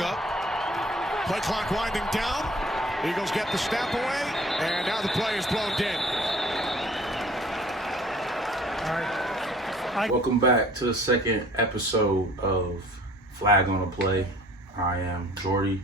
up. Play clock winding down. Eagles get the snap away, and now the play is blown dead. Welcome back to the second episode of Flag on the Play. I am Jordy.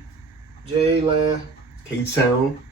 Jaylen. K-Town.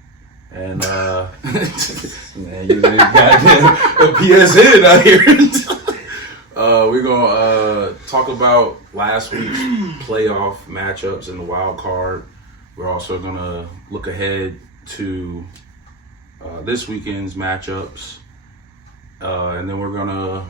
And, man, you got a PSN out here. We're going to talk about last week's playoff matchups in the wild card. We're also going to look ahead to this weekend's matchups. And then we're gonna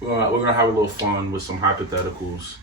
have a little fun with some hypotheticals.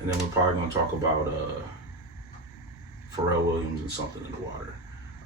And then we're probably going to talk about Pharrell Williams and something in the water.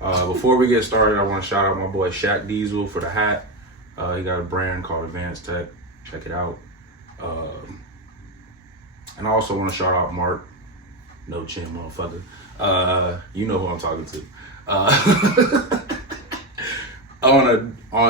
Before we get started, I want to shout out my boy Shaq Diesel for the hat. He got a brand called Advanced Tech. Check it out. And I also want to shout out Mark. No chin, motherfucker. You know who I'm talking to.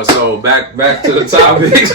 So back to the topics.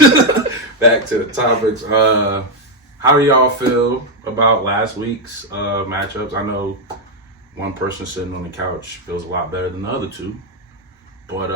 Back to the topics. How do y'all feel about last week's matchups? I know one person sitting on the couch feels a lot better than the other two, but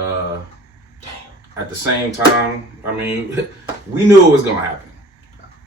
at the same time, I mean, we knew it was gonna happen.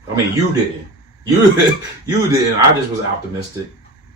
I mean, you didn't. You didn't. I just was optimistic.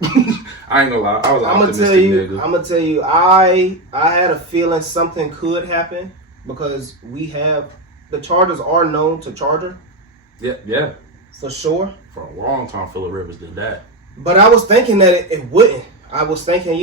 I ain't gonna lie. I was optimistic. I'm gonna tell you. I had a feeling something could happen because the Chargers are known to charger. Yeah. For sure. For a long time, Phillip Rivers did that. But I was thinking that it wouldn't. I was thinking,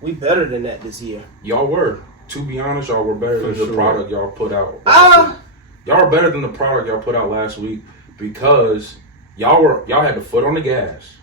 we better than that this year. Y'all were. To be honest, y'all were better than the product y'all put out. Y'all are better than the product y'all put out last week because y'all had the foot on the gas.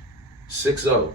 6-0.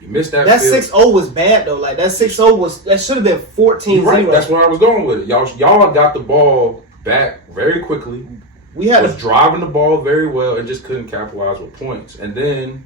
You missed that. That 6-0 was bad though. Like that 6-0 that should have been 14-0. Right. That's where I was going with it. Y'all got the ball back very quickly. We was driving the ball very well and just couldn't capitalize with points. And then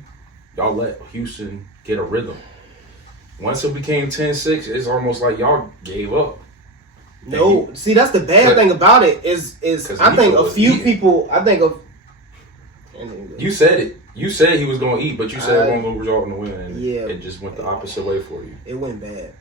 y'all let Houston get a rhythm. Once it became 10-6, it's almost like y'all gave up. No, see that's the bad thing about it is I think a few people. You said it. You said he was going to eat, but you said it won't result in the win, and it just went the opposite way for you. It went bad.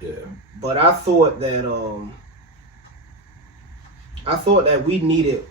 Yeah. But I thought that we needed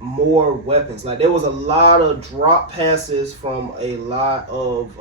more weapons. Like there was a lot of drop passes from a lot of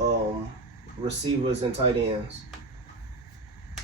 receivers and tight ends.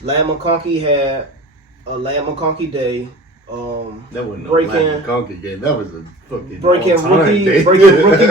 Lamar McConkey had a Lamar McConkey day. That wasn't no Lamar McConkey game. That was a fucking breaking rookie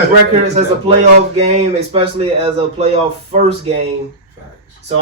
records as a playoff game, especially as a playoff first game. Facts. So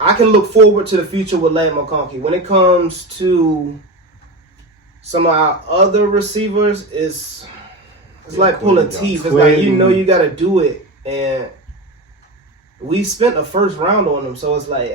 I can look forward to the future with Lamar McConkey. When it comes to some of our other receivers, it's like pulling teeth. It's like you got to do it, and we spent a first round on them, so it's like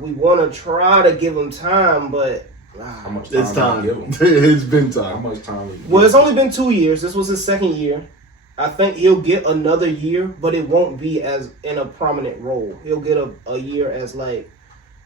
we want to try to give them time, but how much time? It's time. It's been time. How much time? Well, it's only been 2 years. This was his second year. I think he'll get another year, but it won't be as in a prominent role. He'll get a year as like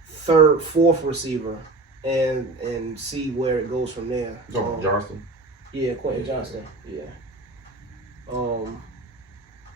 third, fourth receiver, and see where it goes from there. Johnston. Yeah, Quentin Johnston. Yeah.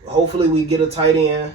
Hopefully we get a tight end.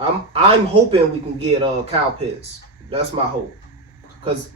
I'm hoping we can get Kyle Pitts. That's my hope, because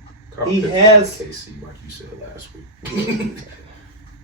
he has KC, like you said last week.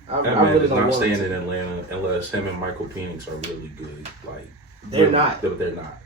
I man really is don't not want staying to. in Atlanta unless him and Michael Penix are really good. Like They're not. But they're not.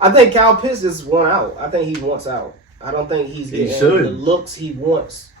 I think Kyle Pitts is one out. I think he wants out. I don't think he's getting the looks he wants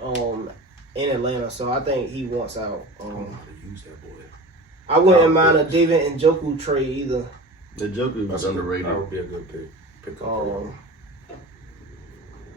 in Atlanta. So I think he wants out. I don't know how to use that boy. I wouldn't mind a David Njoku trade either. The Joker was underrated. That would be a good pick up.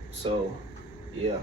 So, yeah.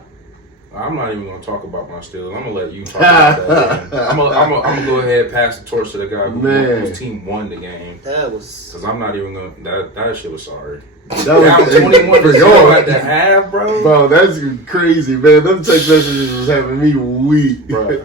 I'm not even going to talk about my Steelers. I'm going to let you talk about that game. I'm going to go ahead and pass the torch to the guy whose team won the game. That was... Because I'm not even going to... That shit was sorry. That was 21 at the half, bro. Bro, that's crazy, man. Them text messages was having me weak. Bro,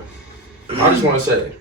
I just want to say,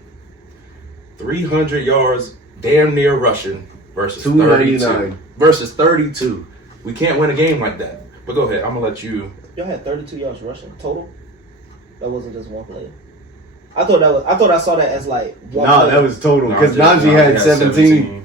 300 yards, damn near rushing versus 32. Versus 32. We can't win a game like that. But go ahead. I'm going to let you... Y'all had 32 yards rushing total? That wasn't just one play. I thought I saw that as like one. Nah, play. that was total. No, Because just- Najee had 17.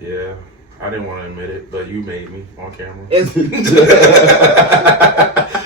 Yeah. I didn't want to admit it, but you made me on camera. It's,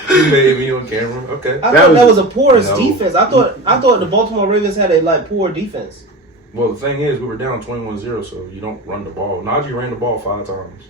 You made me on camera. Okay. I thought that was a porous No. defense. I thought the Baltimore Ravens had a like poor defense. Well, the thing is, we were down 21-0, so you don't run the ball. Najee ran the ball 5 times.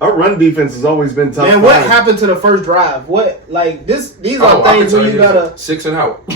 Our run defense has always been top Man, five. what happened to the first drive? What like this? These are I can things tell where you gotta. 6 and out.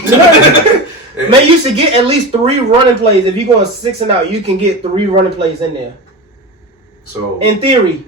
Man, you should get at least 3 running plays. If you're going 6 and out, you can get 3 running plays in there. So In theory,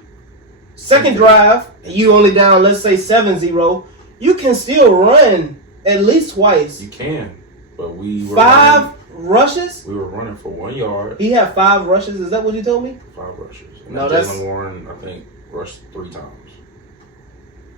second drive, you only down, let's say 7-0. You can still run at least twice. you can, but we were 5 rushes? We were running for 1 yard, He had 5 rushes. Is that what you told me? 5 rushes. And No, then that's- Jalen Warren, I think, rushed 3 times.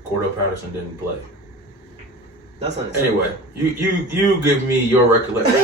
Cordell Patterson didn't play. That's unacceptable. Anyway, you give me your recollection.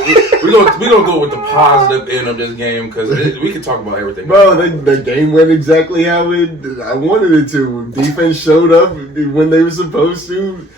We're gonna go with the positive end of this game because we can talk about everything. Bro, the game went exactly how I wanted it to. Defense showed up when they were supposed to.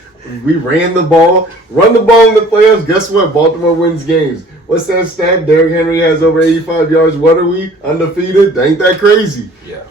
We ran the ball. Run the ball in the playoffs. Guess what? Baltimore wins games. What's that stat? Derrick Henry has over 85 yards. What are we? Undefeated? Ain't that crazy? Yeah,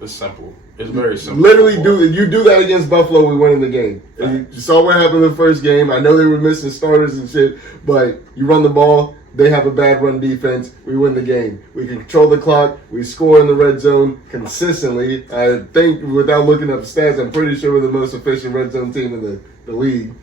it's simple. It's very simple. Literally, football. you do that against Buffalo, we win the game. You saw what happened in the first game. I know they were missing starters and shit, but you run the ball. They have a bad run defense. We win the game. We can control the clock. We score in the red zone consistently. I think, without looking up the stats, I'm pretty sure we're the most efficient red zone team in the league.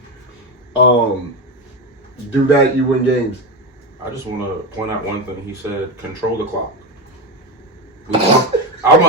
Do that, you win games. I just want to point out one thing. He said, "Control the clock." I'm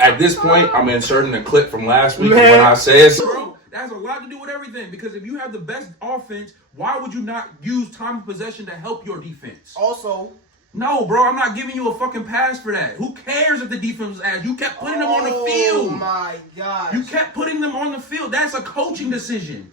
at this point. I'm inserting a clip from last week Man. when I said, Bro, that has a lot to do with everything. Because if you have the best offense, why would you not use time of possession to help your defense? Also, No, bro, I'm not giving you a fucking pass for that. Who cares if the defense was ass? You kept putting them on the oh field. my gosh. You kept putting them on the field. That's a coaching decision.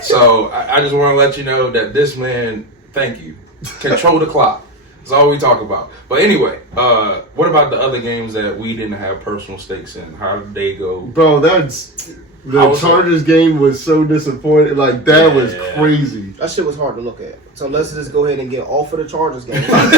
So I just want to let you know that this man, thank you, control the clock. That's all we talk about. But anyway, what about the other games that we didn't have personal stakes in? How did they go? Bro, the Chargers game was so disappointing. Like, that was crazy. That shit was hard to look at. So let's just go ahead and get off of the Chargers game. Because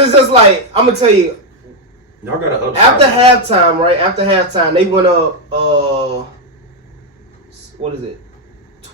it's just like, I'm going to tell you, Y'all got to after halftime, right? After halftime, they went up, what is it?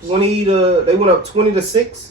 They went up 20-6?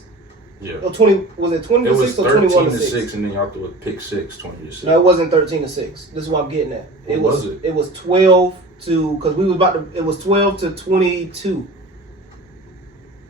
Yeah. Or 20, was it 20 It to was 6 or 21 to 13-6, 6? and then y'all threw a pick 6, 20-6. No, it wasn't 13 to 6. This is what I'm getting at. What was it? It was 12 to, because we was about to, it was 12 to 22.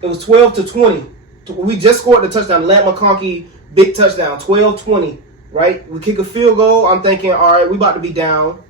It was 12 to 20. We just scored the touchdown. Lamar McConkey, big touchdown, 12-20, right? We kick a field goal. I'm thinking, all right, we about to be down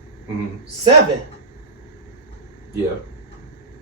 7, Yeah.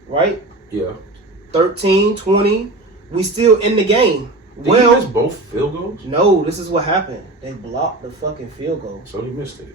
right? Yeah. 13, 20. We still in the game. Did he miss both field goals? No, this is what happened. They blocked the fucking field goal. So he missed it.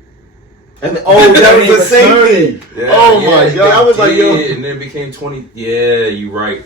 And that was the safety. Yeah, Oh my God. I was like, yo. And then it became 20. Yeah, you right.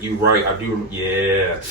I do. Yeah.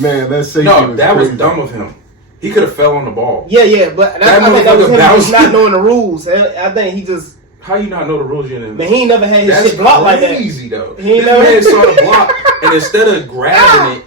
Man, that safety No, that was crazy. dumb of him. He could have fell on the ball. Yeah, but That I think that was motherfucker him just bounced. not knowing the rules. I think he just, How you not know the rules? You didn't. man, he ain't never had his That's shit blocked like that. crazy though. He ain't This never- man saw the block, and instead of grabbing it,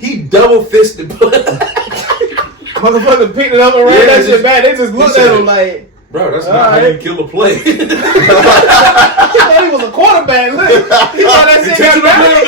he double fisted. Motherfucker picked it up and ran Yeah, that just- shit back. They just looked said at him it. like, Bro, that's All not how right. you kill a play. he thought he was a quarterback. Look, he thought that shit got back.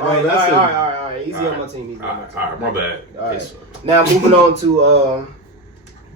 All right. Easy on my team. Easy on my team. All right, my bad. All right. Now moving on to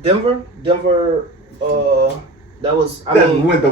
Denver. That was, That went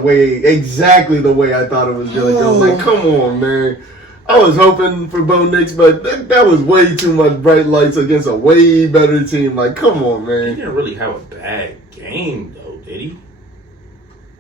exactly the way I thought it was going to go. Like, come on, man. I was hoping for Bo Nix, but that was way too much bright lights against a way better team. Like, come on, He man. didn't really have a bad game, though, did he?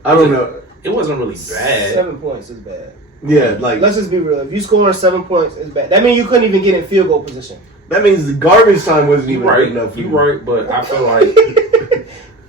I don't know. It wasn't really bad. 7 points is bad. Yeah, like, Let's just be real. If you scoring 7 points, it's bad. That means you couldn't even get in field goal position. that means the garbage time wasn't You even right. good enough for You you. right, but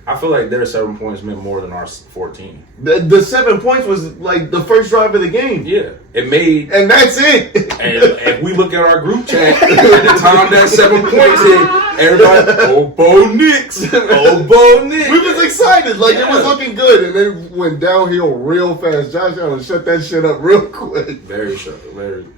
I feel like their 7 points meant more than our 14. The 7 points was like the first drive of the game. Yeah, it made. And that's it. And if we look at our group chat, at the time that 7 points hit, everybody, oh, Bo Nix. Oh, Bo Nix. We was excited. Like, it was Yeah. looking good. And then it went downhill real fast. Josh Allen shut that shit up real quick. Very sure.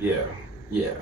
Yeah. Yeah.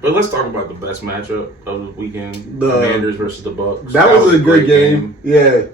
But let's talk about the best matchup of the weekend. The Commanders versus the Bucks. That was a good great game. Yeah.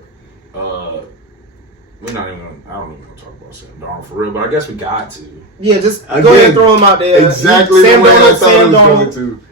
We're not even. I don't even want to talk about Sam Darnold for real, but I guess we got to. Yeah, just Again, go ahead and throw him out there. Exactly Sam the way I Darnold, thought it was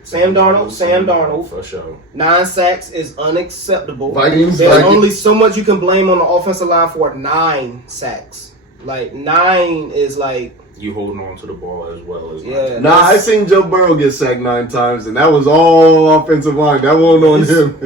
Sam going Darnold, to. Sam Darnold. For sure. 9 sacks is unacceptable. Vikings. There's only so much you can blame on the offensive line for 9 sacks. Like 9 is like You holding on to the ball as well as Yeah. Nah, I seen Joe Burrow get sacked 9 times, and that was all offensive line. That wasn't on him.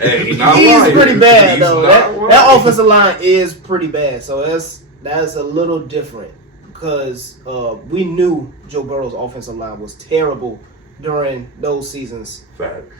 Hey, he's not he's lying. pretty bad He's though. not lying. That offensive line is pretty bad. So that's a little different because we knew Joe Burrow's offensive line was terrible during those seasons. Fact.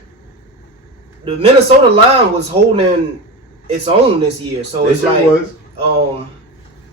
The Minnesota line was holding its own this year, so It it's sure like was.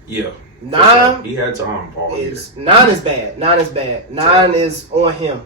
Yeah. 9 He had time all year. is 9 is bad. 9 is bad. 9 is on him.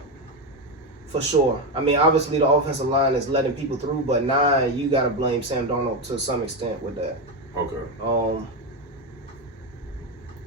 For sure. I mean, obviously the offensive line is letting people through, but 9, you gotta blame Sam Darnold to some extent with that. Okay.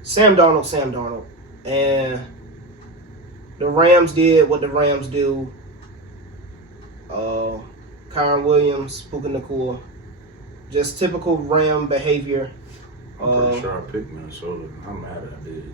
Sam Darnold. And the Rams did what the Rams do. Kyron Williams, Puka Nacua. Just typical Ram behavior. I'm pretty sure I picked Minnesota. I'm mad I did.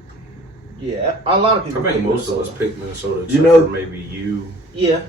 Yeah, a lot of people I think pick most Minnesota. of us picked Minnesota, except You know- for maybe you Yeah.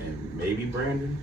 and maybe Brandon.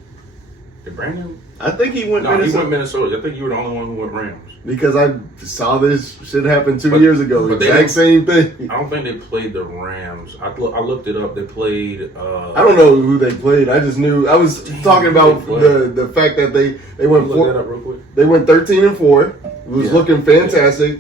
Did Brandon? I think he went No, he Minnesota went Minnesota. I think you were the only one who went Rams. because I saw this shit happen 2 But- years ago. but they Exact same thing. I don't think they played the Rams. I looked it up. They played. I don't know who they played. I just knew. I was talking about Who they the fact that they went Look that up real quick. They went 13-4. It was Yeah. looking fantastic.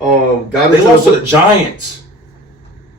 Got They into lost to the Giants.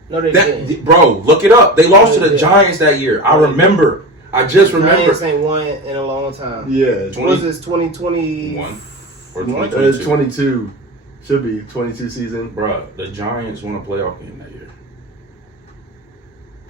No, they didn't. Bro, look it up. They lost to the Yeah. Giants that year. I remember. I just remember. Giants ain't won in a long time. Yeah, What was this, 2020? One or What? 2022. 22 should be 22 season. Bro, the Giants won a playoff game that year.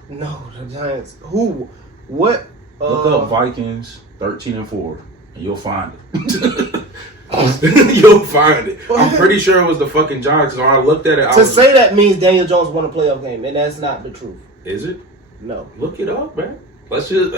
No, the Giants. Who? What? Look up Vikings 13-4, and you'll find it. You'll find it. I'm pretty sure it was the fucking Giants. When I looked at it, To say that means Daniel Jones won a playoff game, and that's not the truth. Is it? No. Look it up, man. Let's just.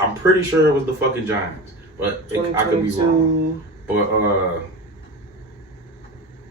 I'm pretty sure it was the fucking Giants, but I could be wrong. 2022. But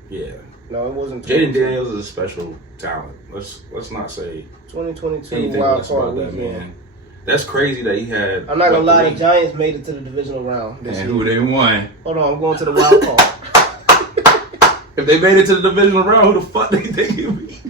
yeah, No, it wasn't. Jaden Daniels is a special talent. Let's not say 2022 anything wild less card about that weekend. man. That's crazy that he had. I'm not gonna lie, the three- Giants made it to the divisional round. This And year. who they won? Hold on, I'm going to the wild card. If they made it to the divisional round, who the fuck they think it be?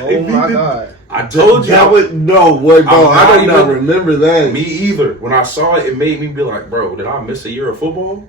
Oh my God. I told you. That would no way, bro. I'm I do not not even- remember that. Me either. When I saw it, it made me be like, bro, did I miss a year of football?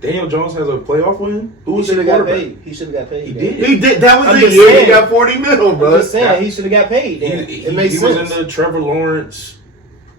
Daniel Jones has a playoff win? Who He was should the have got quarterback? paid. He should have got paid. He then. did. He did. That was I'm the just year saying. he got 40 mil, I'm bro. just saying he should have got paid. Then. It makes he sense. was in the Trevor Lawrence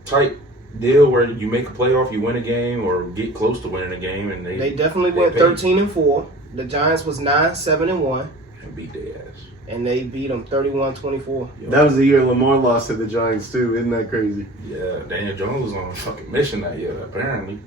type deal where you make a playoff, you win a game, or get close to winning a game, and They definitely they went paid. 13-4. The Giants was 9-7-1, and beat their ass. and they beat them 31-24. That was the year Lamar lost to the Giants too. Isn't that crazy? Yeah, Daniel Jones was on a fucking mission that year, apparently.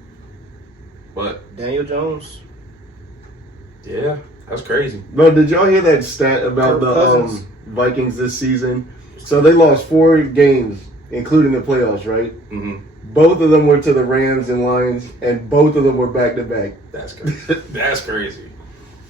But Daniel Jones. yeah, that's crazy. No, did y'all hear that stat about Kirk the Cousins. Vikings this season? So they lost 4 games, including the playoffs, right? hmm Both of them were to the Rams and Lions, and both of them were back to back. That's crazy. That's crazy.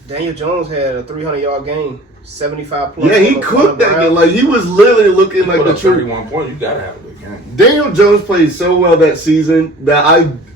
Daniel Jones had a 300-yard game, 75 plus. Yeah, he on the cooked that Browns. game. Like he was literally looking like Put the up truth. 31 points. You gotta have a good game. Daniel Jones played so well that season that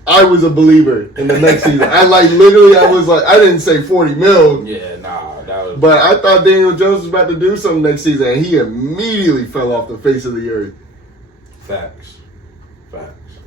I was a believer in the next season. I was like, I didn't say 40 mil, Yeah, nah, that was. but I thought Daniel Jones was about to do something next season, and he immediately fell off the face of the earth. Facts.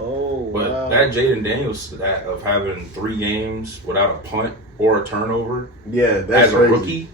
Oh, But wow. that Jaden Daniels stat of having 3 games without a punt or a turnover Yeah, that's as a crazy. rookie,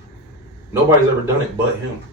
nobody's ever done it but him.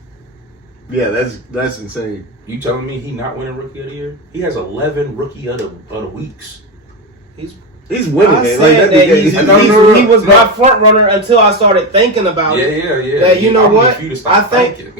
Yeah, that's insane. You telling me he not winning Rookie of the Year? He has 11 Rookie of the weeks. He's He's winning I it. said Like that that nigga, he was my front runner until I started thinking about it. Yeah. That, you know I what? need you to stop I thinking.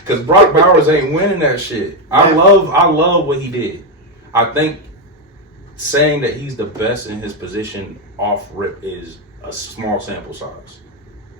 Because Brock Bowers ain't winning that shit. I love what he did. I think saying that he's the best in his position off rip is a small sample size.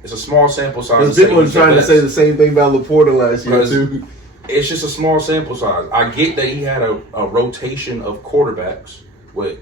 It's a small sample size. Because people are trying to say the same thing about Laporta last year too. It's just a small sample size. I get that he had a rotation of quarterbacks with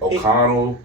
O'Connell,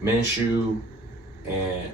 Minshew,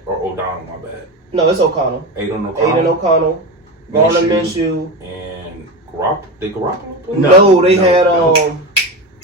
or O'Donnell. My bad. No, it's O'Connell. Aiden O'Connell. Garner Minshew. And Garoppolo play? No, they had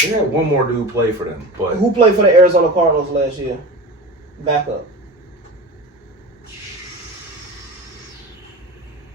They had one more dude play for them, but who played for the Arizona Cardinals last year? Backup.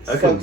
Fucking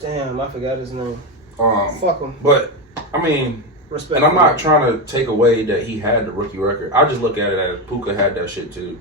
damn, I forgot his name. Fuck him. But I mean, respect. And I'm not trying to take away that he had the rookie record. I just look at it as Puka had that shit too.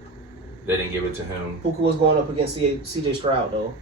They didn't give it to him. Puka was going up against CJ Stroud though,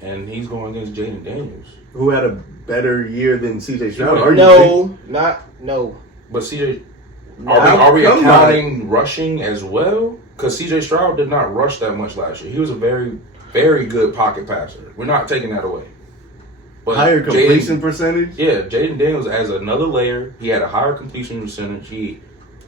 and he's going against Jaden Daniels, who had a better year than CJ Stroud. No. But CJ, are we accounting rushing as well? Because CJ Stroud did not rush that much last year. He was a very, very good pocket passer. We're not taking that away. But higher completion percentage? Yeah, Jaden Daniels adds another layer. He had a higher completion percentage. He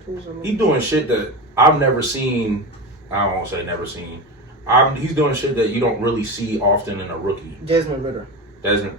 doing shit that I've never seen. I won't say never seen. He's doing shit that you don't really see often in a rookie. Desmond Ridder.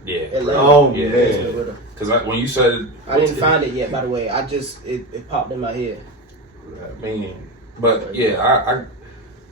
Yeah. Oh, yeah. Man. Because when you said... I didn't find it yet, by the way. It popped in my head. I mean... But, yeah,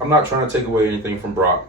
I'm not trying to take away anything from Brock.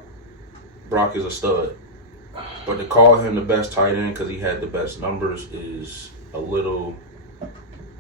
Brock is a stud. But to call him the best tight end because he had the best numbers is a little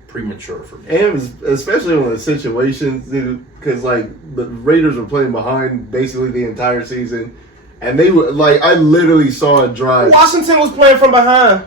premature for me. And especially on the situations, because, like, the Raiders were playing behind basically the entire season. And they were, like, I literally saw a drive. Washington was playing from behind.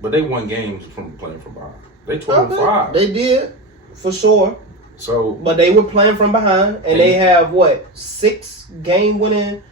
But they won games from playing from behind. They 12-5. They did, for sure. So, but they were playing from behind, and they have 6 game-winning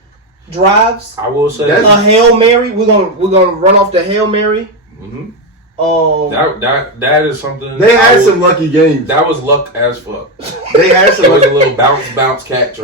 drives. I will say a Hail Mary. We're gonna run off the Hail Mary. Mm-hmm. That is something. They had some lucky games. That was luck as fuck. They had some. It was a little bounce catch,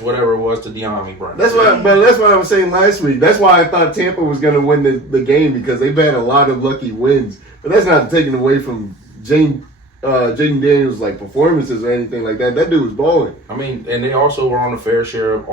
whatever it was to De'Ami Brown. That's what I was saying last week. That's why I thought Tampa was going to win the game because they've had a lot of lucky wins. But that's not taken away from Jaden Daniels' like performances or anything like that. That dude was balling. I mean, and they also were on a fair share of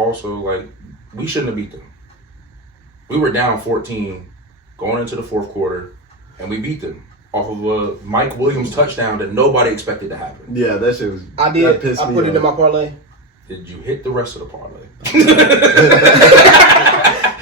we shouldn't have beat them. We were down 14 going into the fourth quarter, and we beat them off of a Mike Williams touchdown that nobody expected to happen. Yeah, that shit was. I did. I put it in my parlay. Did you hit the rest of the parlay?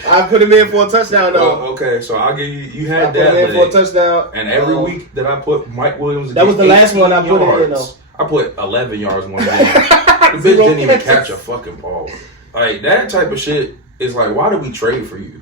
I put him in for a touchdown though. Well, okay, so I'll give you. You had I put him in for a touchdown. And every week that I put Mike Williams, that was the last one I put in though. I put 11 yards one game. The bitch didn't even catch a fucking ball. Like that type of shit is like, why did we trade for you?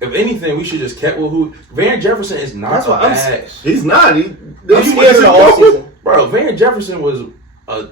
If anything, we should just kept with who. Van Jefferson is not bad. He's not. He went to the all season. Bro, Van Jefferson was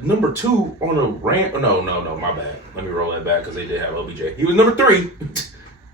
number 2 on a ramp. No, my bad. Let me roll that back because they did have OBJ. He was number 3,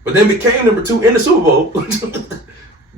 but then became number 2 in the Super Bowl.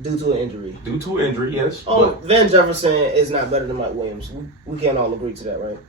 Due to an injury. Due to an injury, yes. Oh, Van Jefferson is not better than Mike Williams. We can't all agree to that, right?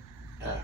Yeah.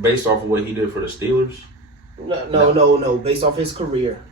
Based off of what he did for the Steelers? No. Based off his career.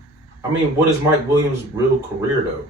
I mean, what is Mike Williams' real career, though?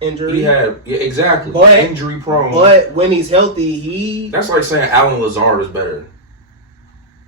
Injury. He had, exactly. Injury prone. But when he's healthy, That's like saying Alan Lazard is better.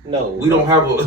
No. We don't have I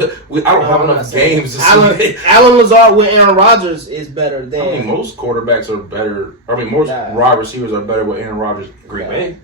don't have enough games to see. Alan Lazard with Aaron Rodgers is better than. I mean, most quarterbacks are better. I mean, most wide receivers are better with Aaron Rodgers. Green Bay.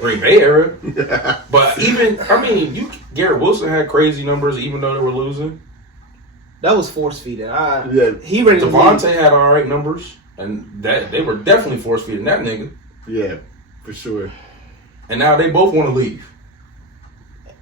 Green Bay era. But even, Garrett Wilson had crazy numbers even though they were losing. That was force feeding. He ready. Devontae had all right numbers, and that they were definitely force feeding that nigga. Yeah, for sure. And now they both want to leave.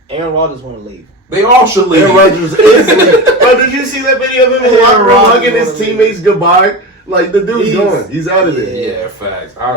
Aaron Rodgers want to leave. They all should leave. Aaron Rodgers is leaving. Bro, did you see that video of him in the locker room hugging his teammates goodbye? Like, the dude's gone. He's out of there. Yeah, facts. I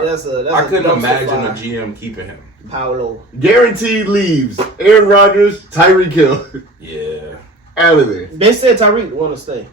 couldn't imagine a GM keeping him. Paolo. Guaranteed leaves. Aaron Rodgers, Tyreek Hill. Yeah. Out of there. They said Tyreek want to stay.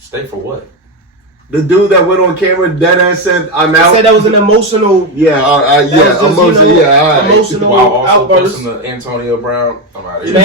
Stay for what? The dude that went on camera, deadass said, "I'm out." They said that was an emotional. Emotional While also outburst. posting the Antonio Brown. I'm out of here. You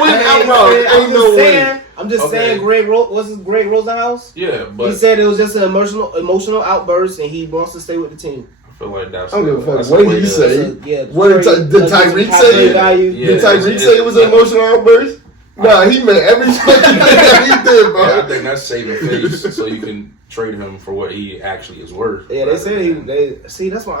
went out, bro. Ain't no way. I'm just saying, Greg Rosenhaus? Yeah, but he said it was just an emotional outburst, and he wants to stay with the team. I feel like that's. I don't give a that's fuck the what way he to- say. Yeah, What did Tyreek say? Yeah, Did Tyreek say it was an emotional outburst? Nah, he meant every fucking thing that he did, bro. Yeah, I think that's saving face, so you can trade him for what he actually is worth. Yeah, they said that's why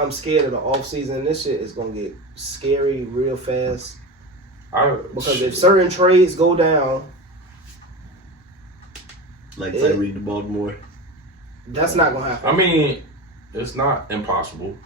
I'm scared of the offseason. This shit is gonna get scary real fast. Because if certain trades go down, Like Tyreek to Baltimore. that's not gonna happen. I mean, it's not impossible.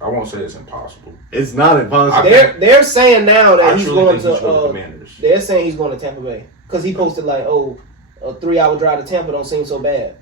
I won't say it's impossible. It's not impossible. They're saying now that I he's truly going think he's to. going to Commanders. They're saying he's going to Tampa Bay because he posted like, "Oh, a 3-hour drive to Tampa don't seem so bad."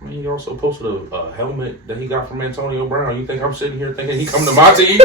I mean, he also posted a helmet that he got from Antonio Brown. You think I'm sitting here thinking he coming to my team?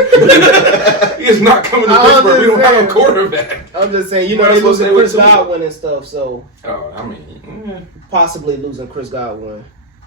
He is not coming to Pittsburgh. We don't have a quarterback. I'm just saying, you Might know, they as well losing stay with Chris Tua. Godwin and stuff, so I mean, possibly losing Chris Godwin.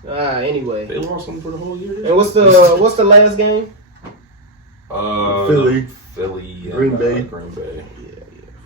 Anyway, they lost him for the whole year. and what's the last game? Philly. And, Green Bay. Green Bay. Yeah.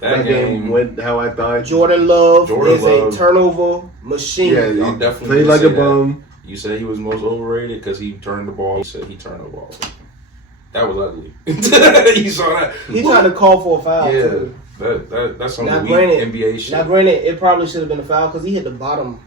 That game went how I thought. Jordan Love is Love. a turnover machine. Yeah, Y'all he definitely played did like say a that. bum. You said he was most overrated because he turned the ball. You said he turned the ball. That was ugly. You saw that? He tried to call for a foul Yeah, too. that's some Now, weak granted, NBA shit. Now, granted, it probably should have been a foul because he hit the bottom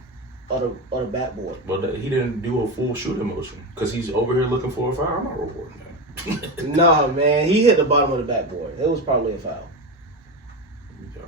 of the backboard. But he didn't do a full shooting motion because he's over here looking for a foul. I'm not reporting that. Nah, man, he hit the bottom of the backboard. It was probably a foul.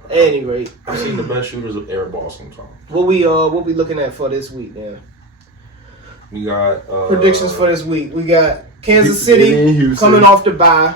At any rate, I've seen the best shooters of air ball sometimes. what we looking at for this week, man? We got Predictions for this week. We got Kansas Houston, City Houston. coming off the bye.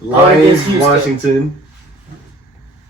Lions, Houston. Washington,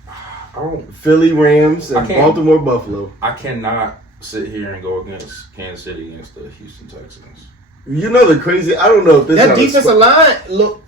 I don't. Philly, Rams, I and can't- Baltimore, Buffalo. I cannot sit here and go against Kansas City against the Houston Texans. You know the crazy. I don't know if this That how it's defensive line look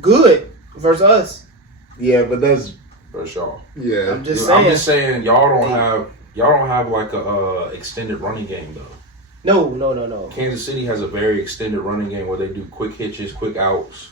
good versus us. Yeah, but that's For sure. yeah. I'm just I'm saying. just saying y'all don't have like a extended running game though. No. Kansas City has a very extended running game where they do quick hitches, quick outs.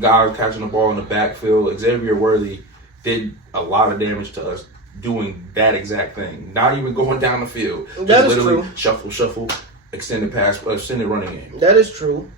Guys catching the ball in the backfield. Xavier Worthy did a lot of damage to us doing that exact thing. Not even going down the field. That is literally true. shuffle, extended pass, extended running game. That is true.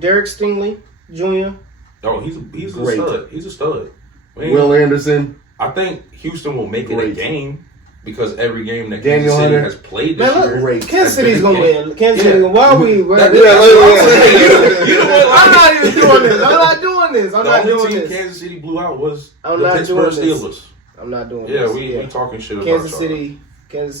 Derek Stingley Jr. Oh, he's a Great. stud. He's a stud. Will Anderson. I think Houston will make it a Great. game because every game that Daniel Kansas City Hunter. has played this Man, year, look, Kansas has been City's a gonna game. win. Kansas Yeah. City. Why are we? That's Yeah, what I'm saying. yeah. You know what? I'm not even doing this. I'm not doing this. I'm The not only doing team this. Kansas City blew out was I'm the not Pittsburgh doing this. Steelers. I'm not doing Yeah, this. we talking shit Kansas about y'all. City. Kansas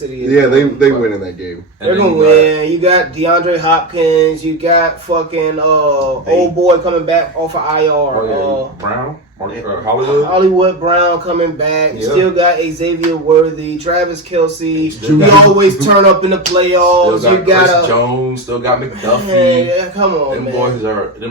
City. Is Yeah, they win in that game. And They're then gonna you got- win. You got DeAndre Hopkins. You got fucking old boy coming back off of IR. Oh, yeah. Brown, Hollywood. Hollywood Brown coming back. You Yeah. still got Xavier Worthy, Travis Kelsey. Still You got- always turn up in the playoffs. Still You got Chris got Jones. Still got McDuffie. Hey, come on, Them man.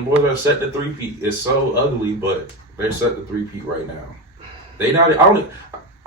boys are set to three-peat. It's so ugly, but they're set to three-peat right now.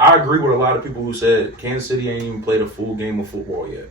I agree with a lot of people who said Kansas City ain't even played a full game of football yet.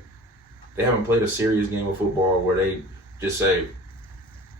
They haven't played a serious game of football where they just say,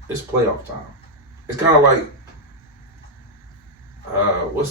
it's playoff time. It's kind of like,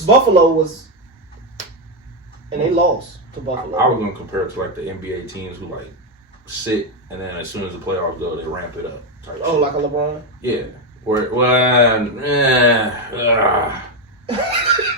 Buffalo was, and they lost to I Buffalo. was going to compare it to like the NBA teams who like sit and then as soon as the playoffs go, they ramp it up. Type Oh, shit. like a LeBron? Yeah.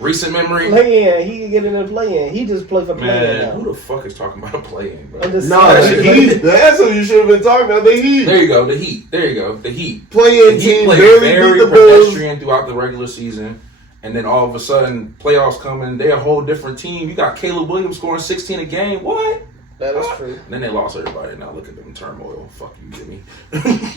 Recent memory. Play-in. He can get in the play-in. He just play for play-in Man, who now. the fuck is talking about a play-in, bro? I'm just Nah, the saying. Heat. That's what you should have been talking about. The Heat. There you go, the Heat. There you go, the Heat. Playing The Heat team played barely very beat the Bulls. pedestrian throughout the regular season, and then all of a sudden, playoffs coming, they're a whole different team. You got Caleb Williams scoring 16 a game. What? That is true. And then they lost everybody. Now look at them turmoil. Fuck you, Jimmy.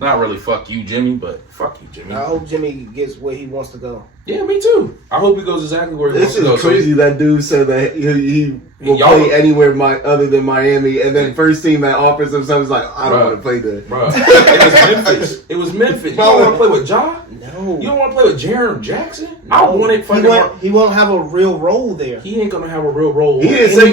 Not really fuck you, Jimmy, but fuck you, Jimmy. I hope Jimmy gets where he wants to go. Yeah, me too. I hope he goes exactly where he This wants to go. is crazy. That dude said that he will Y'all- play anywhere other than Miami, and then first team that offers him something is like, I don't Bruh. want to play there. Bro, it was Memphis. It was Memphis. You don't want to play with Ja? No. You don't want to play with Jaron Jackson? I wanted fucking. He won't have a real role there. He ain't gonna have a real role. He didn't say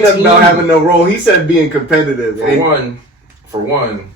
nothing about having no role. He said being competitive. And For one,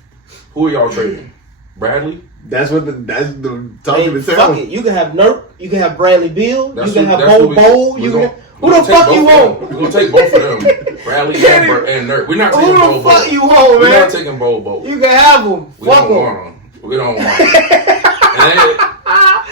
who are y'all trading? Bradley? that's the talking Hey, to fuck town. it. You can have Nurk. You can have Bradley Beal. That's you can who- have that's Bo who Bowl. we You gonna- can. we Who gonna the take fuck both you of want? them. We're gonna take both of them. Bradley and Nurk. We're not taking Who Bo the fuck Bowl. you want, We're man? not taking Bo Bowl. You can have them. We Fuck don't them. want him. We don't want it.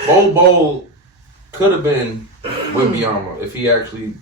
And Bol could have been Wembanyama if he actually.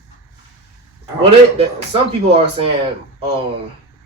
Some people are saying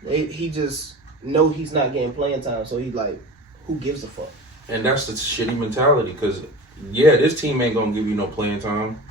he just know he's not getting playing time, so he's like, who gives a fuck? And that's the shitty mentality because, yeah, this team ain't going to give you no playing time,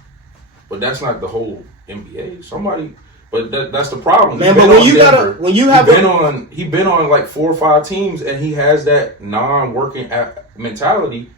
but that's not the whole NBA. But that's the problem. Man, but He been on like 4 or 5 teams, and he has that non-working mentality.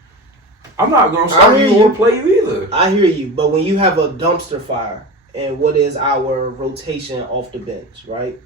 I'm not going to start you or play you either. I hear you, but when you have a dumpster fire, and what is our rotation off the bench, right?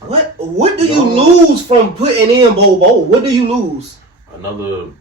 What do you lose from putting in Bol? What do you lose? Another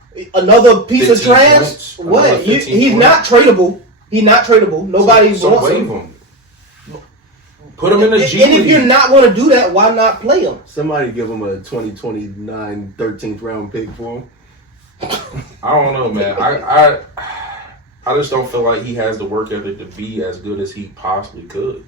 piece of trash? What? He's not tradable. He's not tradable. Nobody wants him. Put him in the G League. And if you're not going to do that, why not play him? Somebody give him a 2029 13th round pick for him. I don't know, man. I just don't feel like he has the work ethic to be as good as he possibly could.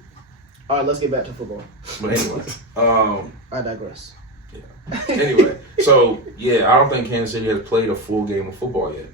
All right, let's get back to football. But anyway, I digress. Yeah. Anyway, so yeah, I don't think Kansas City has played a full game of football yet.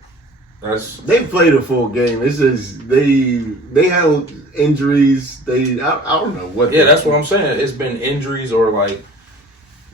They played a full game. It's just they had injuries. I don't know what. Yeah, that's what I'm saying. It's been injuries or like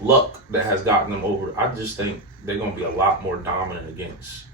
luck that has gotten them over. I just think they're gonna be a lot more dominant against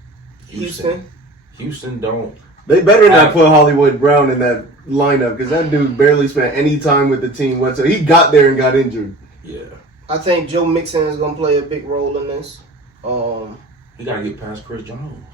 Houston. Houston don't. They better not put Hollywood Brown in that lineup because that dude barely spent any time with the team whatsoever. He got there and got injured. Yeah. I think Joe Mixon is gonna play a big role in this. He gotta get past Chris Jones.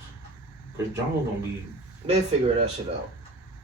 Chris Jones gonna be. They'll figure that shit out.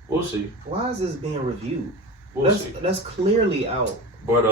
We'll see. Why is this being reviewed? We'll see. That's clearly out. But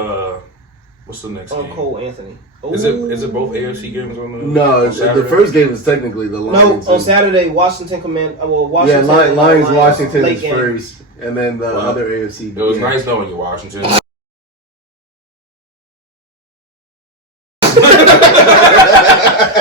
what's the next game? On Cole Anthony. Is it both AFC games on the? No, the first game is technically the Lions. No, on Saturday, Washington Washington. Yeah, Lions Washington is first, and then the other AFC. It was nice knowing you, Washington.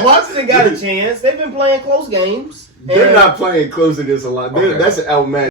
Washington got a chance. They've been playing close games. They're not playing close against a lot. Okay. That's an outmatch.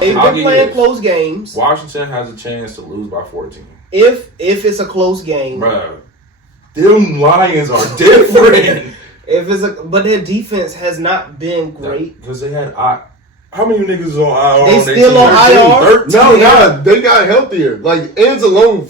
They've been playing close games. Washington has a chance to lose by 14. If it's a close game. Bruh, them Lions are different. But their defense has not been great. Because they had how many niggas is on IR? They still on IR? No, they got healthier. Like Anzalone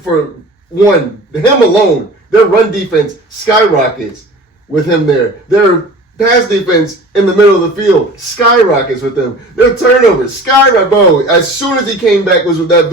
for one, him alone, their run defense skyrockets with him there. Their pass defense in the middle of the field skyrockets with them. Their turnovers skyrocket. Bro, as soon as he came back was with that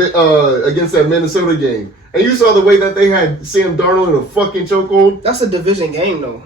against that Minnesota game. And you saw the way that they had Sam Darnold in a fucking chokehold. That's a division game, though.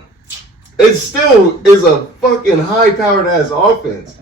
It still is a fucking high-powered ass offense.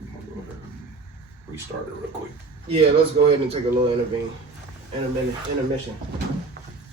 I'm gonna go ahead and restart it real quick. Yeah, let's go ahead and take a little intermission.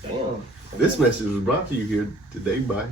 Damn. This message was brought to you here today by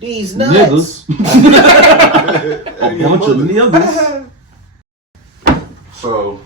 these nuts. Niggas. A bunch of niggas. So,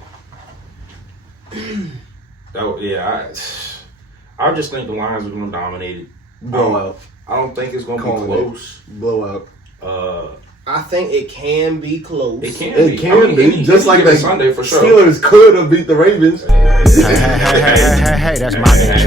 I just think the Lions are going to dominate it. Blowout. I don't think it's going to be close. Blowout. I think it can be close. It can be. Just like that Sunday for sure. Steelers could have beat the Ravens. Hey, that's my bitch.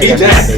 Beat that.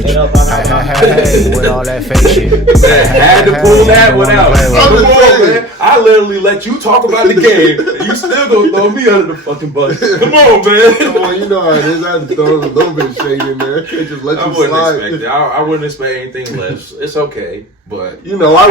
Hey, with all that fake shit. Had to pull that one out. Come on, man. I literally let you talk about the game. And you still gonna throw me under the fucking bus. Come on, man. Come on, you know how it is. I had to throw a little bit of shade in there. Just let you slide. I wouldn't expect anything less. It's okay, but you know, I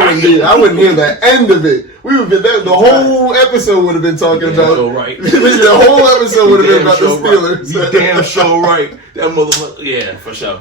wouldn't hear the end of it. We would get that. The whole episode would have been talking about. So right. The whole episode would have been about the Steelers. You damn sure right. That motherfucker. Yeah, for sure.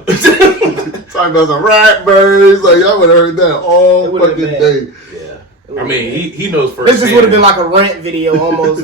Talking about some rat birds. Like y'all would have heard that all fucking day. I mean, he knows first. This just would have been like a rant video almost.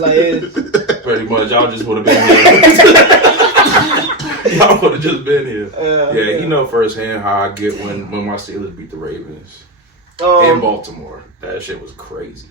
Pretty much. Y'all just would have been here. Y'all would have just been here. He know firsthand how I get when my Steelers beat the Ravens in Baltimore. That shit was crazy.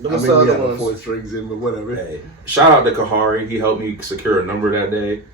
I mean, we had the 4 strings in, but whatever. Hey, shout out to Kahari. He helped me secure a number that day.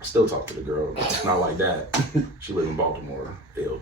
I still talk to the girl. It's not like that. She live in Baltimore. Ill.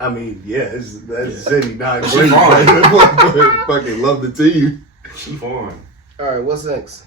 I mean, that's City not She great. fine. But fucking love the team. She fine. All right, what's next?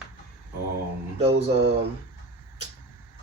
Those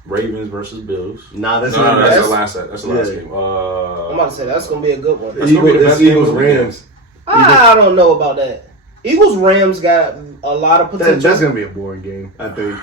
Ravens versus Bills. Nah, that's No, not. that's that's- the last. That's the last Yeah. game. I'm about to say that's gonna be a good one. That's gonna be the best game Eagles of the weekend. Rams. I don't know about that. Eagles Rams got a lot of potential. That's gonna be a boring game, I think.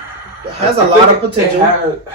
It has a lot of potential. It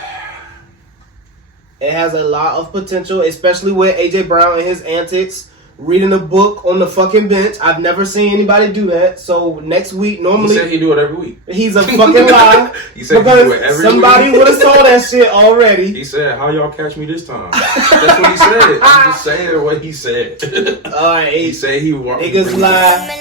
It has a lot of potential, especially with AJ Brown and his antics. Reading a book on the fucking bench. I've never seen anybody do that. So next week, he normally said he do it every week. he's a fucking lie. He said he because do it every somebody week. would have saw that shit already. He said, "How y'all catch me this time?" That's what he said. I'm just saying what he said. All right, He said he want niggas lie.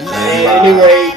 Anyway,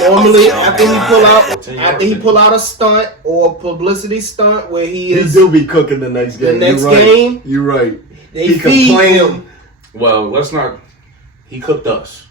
Normally, after he pull out a stunt or publicity stunt where he He is, do be cooking the next game. next You're right. game, You're right. they He feed complained. him. well, let's not. He cooked us.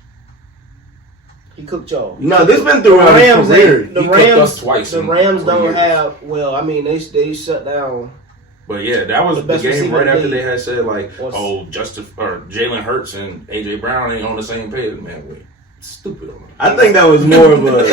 He cooked y'all. No, this been The throughout his Rams, career. the He cooked us Rams, twice the in Rams 3 don't years. have. Well, I mean, they shut down. But yeah, that was The the best game receiver right in the after league. they had said like, Or- "Oh, Jalen Hurts and AJ Brown ain't on the same page." Man, wait, stupid on them. I think that was more of a.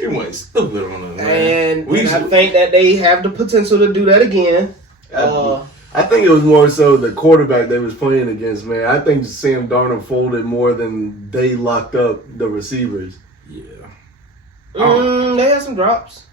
It went stupid on them, man. And, We and I should- think that they have the potential to do that again. I think it was more so the quarterback they was playing against, man. I think Sam Darnold folded more than they locked up the receivers. Yeah. They had some drops.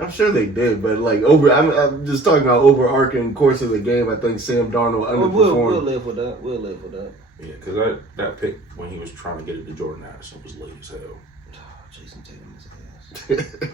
I'm sure they did, but like I'm just talking about overarching course of the game. I think Sam Darnold We'll underperformed. live with that. We'll live with that. Yeah, because that pick when he was trying to get it to Jordan Addison was late as hell. Jason Tatum is ass.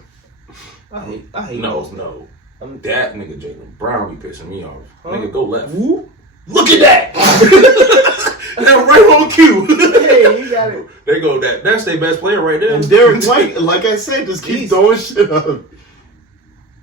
I hate No, those. no. I'm- That nigga Jalen Brown be pissing me off. Huh? Nigga, go left. Look at that! That right on cue. Hey, you got it. They go that. That's their best player right there. And Derek White, like I said, just keep throwing shit up.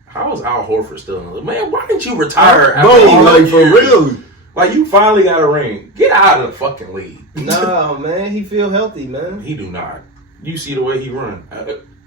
How is Al Horford still in the league? Man, why didn't you retire? after Bro, all like those for years? real. Like you finally got a ring. Get out of the fucking league. Nah, man, he feel healthy, man. He do not. You see the way he run.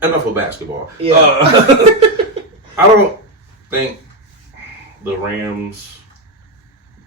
Enough of basketball. Yeah. I don't think the Rams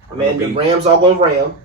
are Man, gonna the beat. Rams are gonna ram.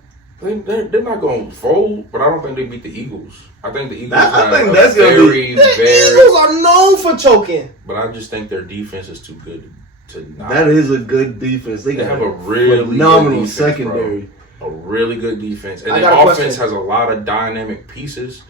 They're not going to fold, but I don't think they beat the Eagles. I think the Eagles I think have that's a gonna very, The very. Eagles are known for choking. But I just think their defense is too good to not. That is a good defense. They They got have a really phenomenal good defense, secondary. a really good defense, and I their got a offense question. has a lot of dynamic pieces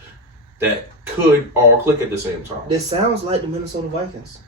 that could all click at the same time. This sounds like the Minnesota Vikings.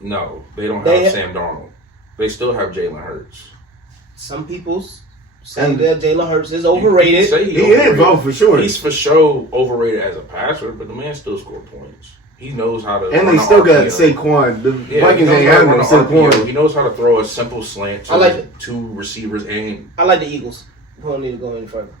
No, they don't They have ha- Sam Darnold. They still have Jalen Hurts. Some people say And- that Jalen Hurts is You overrated. can say He is, bro, for sure. He's for sure overrated as a passer, but the man still scored points. He knows how to. And run they still got RPO. Saquon. The Yeah, Vikings he knows ain't how to having no run an RPO. He Saquon. knows how to throw a simple slant to I like it. two receivers and I like the Eagles. We don't need to go any further.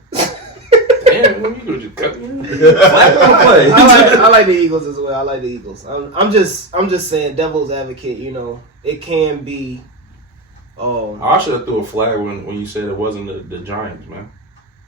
damn, you could just cut me. Flag on the play. I like the Eagles as well. I like the Eagles. I'm just saying, devil's advocate. You know, it can be. I should have threw a flag when you said it wasn't the Giants, man.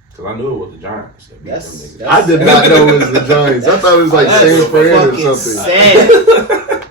Because I knew it was the Giants that beat That's- them niggas. I did not know it was the Giants. I thought it was like That's San Fran or fucking something. sad.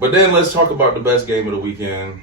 But then let's talk about the best game of the weekend.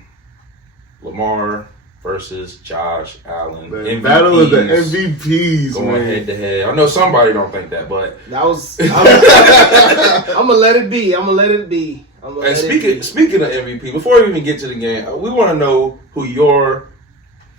Lamar versus Josh Allen. The battle of the MVPs MVPs, going man. head to head. I know somebody don't think that, but That was. I'm gonna let it be. I'm gonna let it be. and speaking of MVP, before we even get to the game, we want to know who your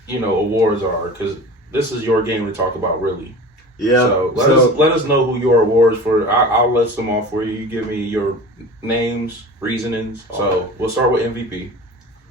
awards are, because this is your game to talk about, really. Yeah. So let us know who your awards for. I'll list them off for you. You give me your names, reasonings. So we'll start with MVP.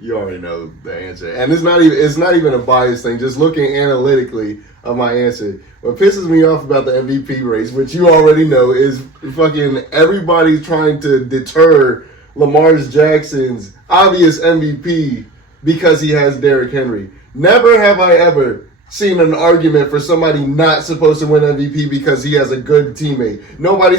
You already know the answer, and it's not even a bias thing. Just looking analytically of my answer, what pisses me off about the MVP race, which you already know, is fucking everybody trying to deter Lamar Jackson's obvious MVP because he has Derrick Henry. Never have I ever seen an argument for somebody not supposed to win MVP because he has a good teammate. Nobody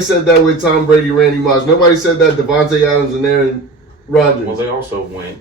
said that with Tom Brady, Randy Moss. Nobody said that Devontae Adams and Aaron Rodgers. Well, they also went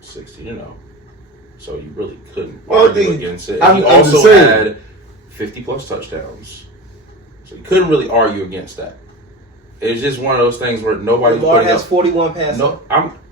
60-0, so you really couldn't Well, argue against it. I'm He just also saying. had 50+ touchdowns, so you couldn't really argue against that. It's just one of those things where nobody's Lamar putting has up. 41 passing. No,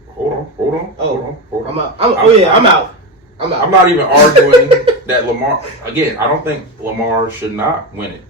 hold on. Oh, I'm out. I'm out. I'm not even arguing that Lamar. Again, I don't think Lamar should not win it.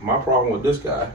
My problem with this guy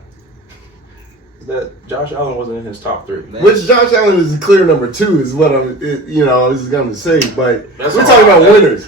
is that Josh Allen wasn't in his top 3. Which Josh Allen is a clear number 2, is what I was going to say. But That's we're all talking about right. winners.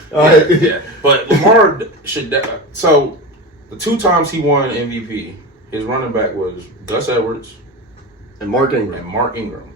Yeah. But Lamar should. So the 2 times he won MVP, his running back was Gus Edwards And Mark Ingram.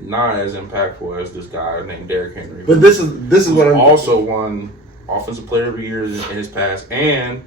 Not as impactful as this guy named Derrick Henry. But this is what I'm also won Offensive Player of the Year in his past and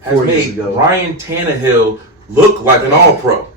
has 4 years made ago. Ryan Tannehill look like an All-Pro.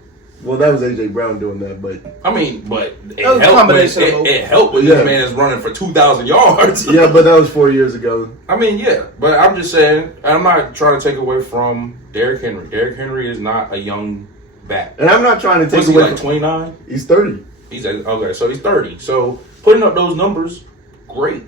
Well, that was AJ Brown doing that, but I mean, but it That was a helped. combination of both. It helped when Yeah. this man is running for 2,000 yards. yeah, but that was 4 years ago. I mean, yeah, but I'm just saying. I'm not trying to take away from Derrick Henry. Derrick Henry is not a young back. And I'm not trying to take Was he away like 29? He's 30. He's okay, so he's 30. So putting up those numbers, great,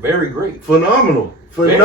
very great. Phenomenal Very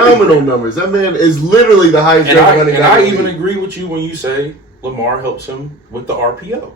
numbers. That man is literally the highest And rated running back. I in the even league. agree with you when you say Lamar helps him with the RPO.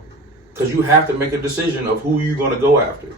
Because you have to make a decision of who you're going to go after.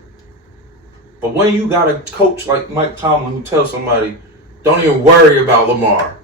But when you got a coach like Mike Tomlin who tells somebody, don't even worry about Lamar.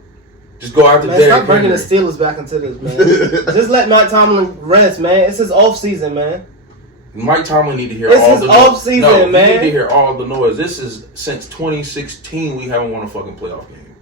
Just go after Man, Derrick stop bringing Henry. the Steelers back into this, man. Just let Mike Tomlin rest, man. It's his off season, man. Mike Tomlin need to hear It's all his the off noise. season, No, man. he need to hear all the noise. This is since 2016 we haven't won a fucking playoff game.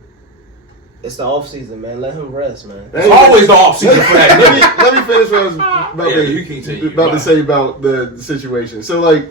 It's the off season, man. Let him rest, man. It's always the offseason for that nigga. let me finish what I was about, Yeah, you continue. to say about the situation. So, like,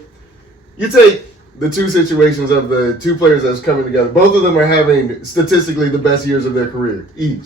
you take the 2 situations of the 2 players that's coming together. Both of them are having statistically the best years of their career each.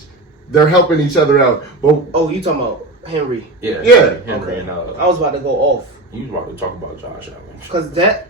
They're helping each other out. But Oh, you talking about Henry? Yeah, Yeah. Henry Okay. and I was about to go off you was about to talk about Josh Allen. because that.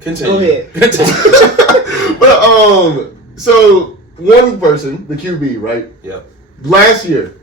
Continue. Go ahead. Continue. but so one person, the QB, right? Yep. Last year,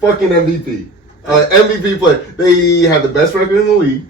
fucking MVP. MVP player. They had the best record in the league.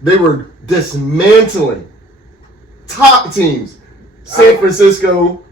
They were dismantling top teams. San Francisco,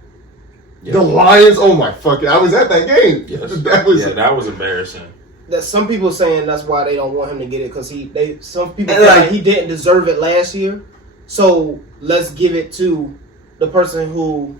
Yep. the Lions. Oh my fucking! I was at that game. Yes. That was embarrassing. That some people saying that's why they don't want him to get it because some people And feel like- like he didn't deserve it last year. So let's give it to the person who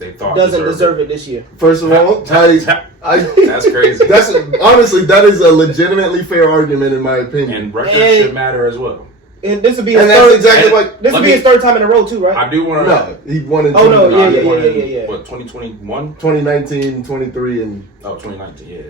They thought doesn't deserve it this year. First of all, That's crazy. That's honestly that is a legitimately fair argument in my opinion. And records And- should matter as well. And this will be his And that's third. exactly and- what. This will let be me- his third time in a row too, right? I do want to. No, he won in Oh, no, 2019, yeah. What 2021? 2019, 23, and 2019. Yeah.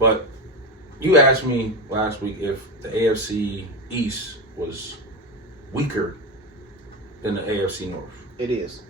But you asked me last week if the AFC East was weaker than the AFC North. It is.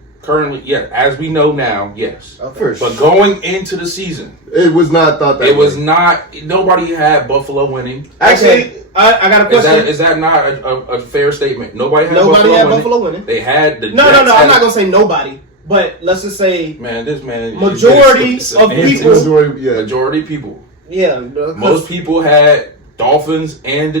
Currently, yeah, as we know now, yes. Okay. first, But going into the season, it was not thought that it was way. not. Nobody had Buffalo winning. Actually. I got a Is question. that not a fair statement? Nobody had Nobody Buffalo had winning. Buffalo winning. They had the No. Jets I'm had- not gonna say nobody, but let's just say Man, this man. Majority is of semantics. people- Majority people. yeah. Most people had Dolphins and the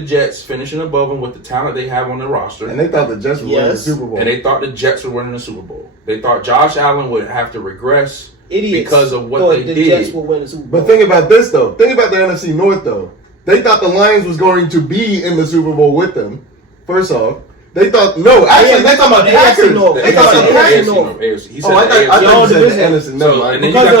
Jets finishing above them with the talent they have on their roster. And they thought the Jets would win the Yes. Super Bowl. And they thought the Jets were winning the Super Bowl. They thought Josh Allen would have to regress idiots because of what thought they the did. Jets will win the Super Bowl. But think about this though. Think about the NFC North though. They thought the Lions was going to be in the Super Bowl with them. First off, they thought no. Actually, they thought about the Packers. AFC North. They thought about the Packers. AFC. He said Oh, I the AFC. thought you Y'all said the division. NFC. Never So, mind. and then you got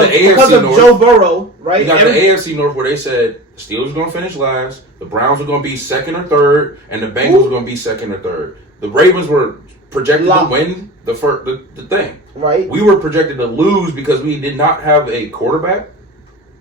the because AFC of North. Joe Burrow, right? You got the AFC North where they said the Steelers were going to finish last, the Browns were going to be second or third, and the Bengals were going to be second or third. The Ravens were projected Lock. to win the thing. Right. We were projected to lose because we did not have a quarterback.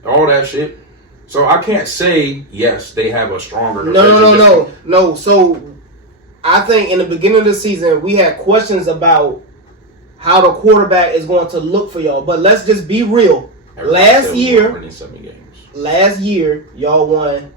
All that shit. So I can't say yes they have a stronger. No. So I think in the beginning of the season we had questions about how the quarterback is going to look for y'all. But let's just be real. Last year, winning 7 games. y'all won.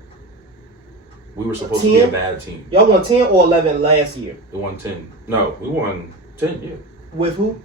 We were supposed to be 10? a bad team. Y'all won 10 or 11 last year. We won 10. No, we won 10. Yeah, With who?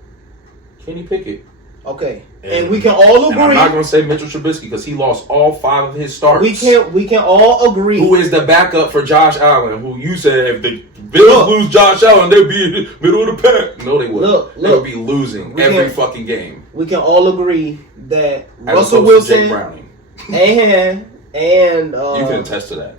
Kenny Pickett. Okay. And we can all And I'm agree. not going to say Mitchell Trubisky because he lost all 5 of his starts. We can all agree. Who is the backup for Josh Allen? Who you said if the Bills lose Josh Allen, they'd be middle of the pack. No, they wouldn't. Look. They would be losing We every can't- fucking game. We can all agree that As Russell opposed to Jake Wilson Browning. and You can attest to that.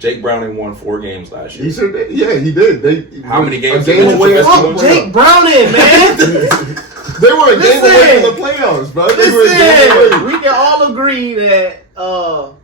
Jake Browning won 4 games last year. He sure did. Yeah, he did. How many games A did game Mitchell away. Trubisky win? Jake Browning, man. They were a game away from the playoffs, bro. They were a game Listen, away. we can all agree that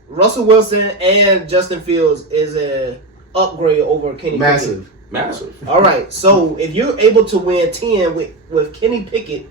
Russell Wilson and Justin Fields is an upgrade over Kenny Massive. Massive. All right, so if you're able to win 10 with Kenny Pickett,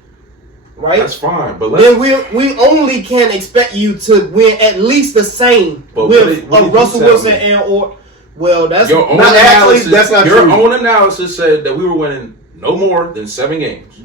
right? That's fine, but Then we only can expect you to win at least the same But with what did Russell you tell Wilson me? that's your own Not actually, analysis. that's not your true. own analysis said that we were winning no more than 7 games.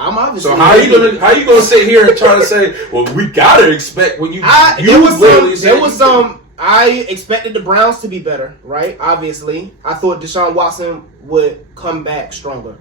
I'm obviously So how you gonna sit here and try to say, well, we gotta expect when you there said was some. I expected the Browns to be better, right? Obviously, I thought Deshaun Watson would come back stronger.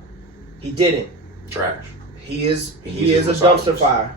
He didn't. trash. He is a massages. dumpster fire.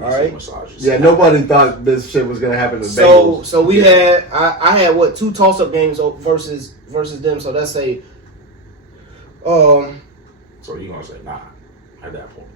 All right. Massages. Yeah, nobody thought this shit was gonna happen to the So Bengals. we had I had 2 toss-up games versus them. So that's a So you gonna say nah at that point?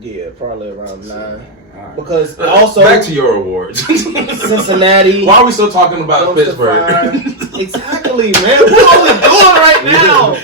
yeah, probably around 9 All right. because also back to your awards. Cincinnati. Why are we still talking about dumpster fire. Pittsburgh? Exactly, man. What are we doing right now?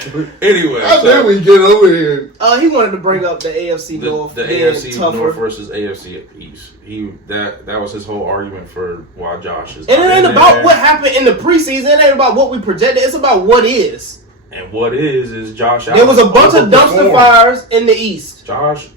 Anyway, How did we get over here? He wanted to bring up the AFC North, the being AFC tougher. North versus AFC East. That was his whole argument for why Josh is. And it not ain't in about there. what happened in the preseason. It ain't about what we projected. It's about what is. And what is Josh Allen? There was a bunch of dumpster overperformed. fires in the East. Josh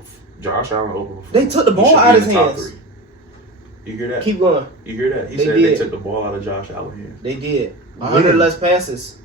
Allen overperformed. They took the He ball should be out in his the top hands. 3. You hear that? Keep going. You hear that? He They said they did. took the ball out of Josh Allen's hands. They did 100 less passes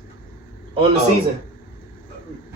on the Oh. season.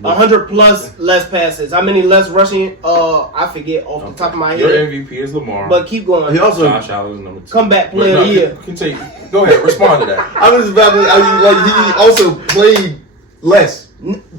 100 plus less passes. How many less rushing? I forget off the top of my Your head. MVP is Lamar. But keep going. He also, Josh Allen is number 2. Comeback player of the year. Continue. Go ahead. Respond to that. I was about to. He also played less.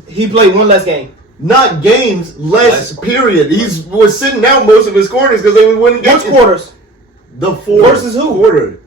He played 1 less game. Not games, less. Less. Period. He was sitting out most of his quarters because they wouldn't get Which quarters? The fourth Versus who? quarter.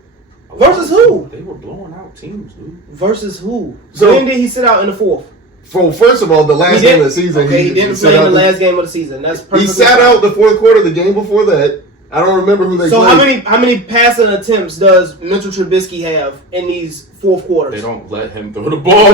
Versus who? They were blowing out teams, dude. Versus who? So- When did he sit out in the 4th? So first of all, the last game of the season, Okay, he didn't sat play in the out last game of the season. That's perfectly He sat fine. out the fourth quarter. The game before that, I don't remember who they So played. how many passing attempts does Mitchell Trubisky have in these fourth quarters? They don't let him throw the ball.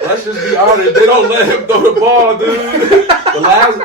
Let's just be honest. They don't let him throw the ball, dude. The last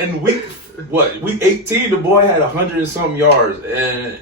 in week 18, the boy had 100 and something yards, and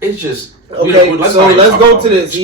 it's just Okay, let's so not even let's talk go about to this. it.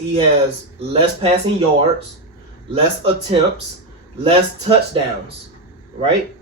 He has less passing yards, less attempts, less touchdowns, right?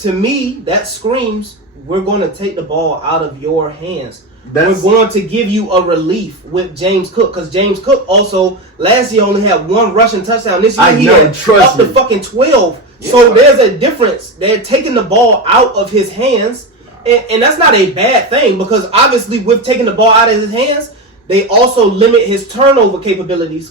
To me, that screams we're going to take the ball out of your hands. That's- We're going to give you a relief with James Cook because James Cook also last year only had 1 rushing touchdown. This year I he know, had trust up to me. fucking 12. So there's a difference. They're taking the ball out of his hands. And that's not a bad thing because obviously with taking the ball out of his hands, they also limit his turnover capabilities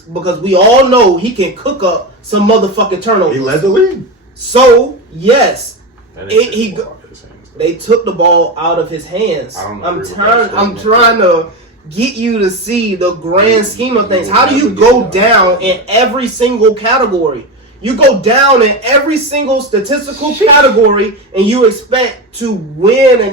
because we all know he can cook up some motherfucking turnovers. He led the league. So, yes, They didn't take he the go- ball out of his hands, though. they took the ball out of his hands. I don't I'm agree with trying that I'm statement. trying to get you to see the grand scheme of things. You How do you never go get down in every single category? You go down in every single statistical category and you expect to win an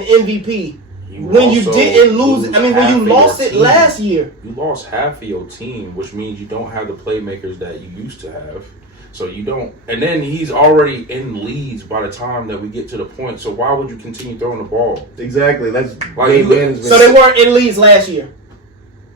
MVP when you also didn't lose. I mean, when half you of your lost it team. last year. You lost half of your team, which means you don't have the playmakers that you used to have. So you don't, and then he's already in leads by the time that we get to the point. So why would you continue throwing the ball? Exactly. That's Like, game you- management. So they weren't in leads last year.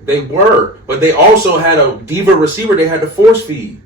They were, but they also had a diva receiver they had to force feed.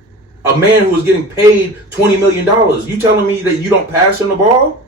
A man who was getting paid $20 million. You telling me that you don't pass him the ball?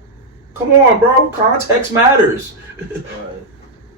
Come on, bro. Context matters.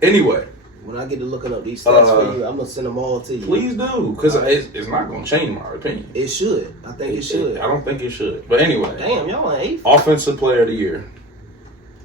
Anyway, When I get to looking up these stats for you, I'm gonna send them all to you. please do, because it's not going to change my opinion. It should. I think it should. I don't think it should. But anyway, Damn, y'all ain't. Offensive Player of the Year.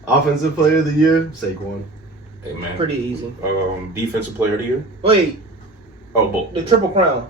Offensive player of the year, Saquon. Hey, man. Pretty easy. Defensive Player of the Year. Wait, Oh, both. the Triple Crown.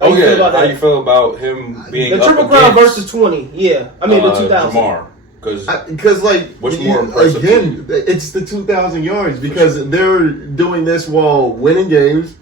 How Oh, you feel yeah. about How that? you feel about him being The up Triple Crown against, versus 20. Yeah, I mean the 2000. Jamar. Because Because What's more impressive to again, it's the 2,000 yards because they're doing this while winning games,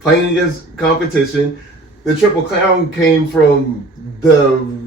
playing against competition. The Triple Crown came from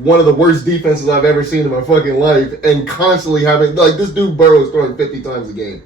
one of the worst defenses I've ever seen in my fucking life, and constantly having this dude Burrow is throwing 50 times a game.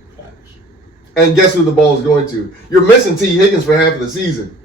And guess who the ball is going to? You're missing T. Higgins for half of the season.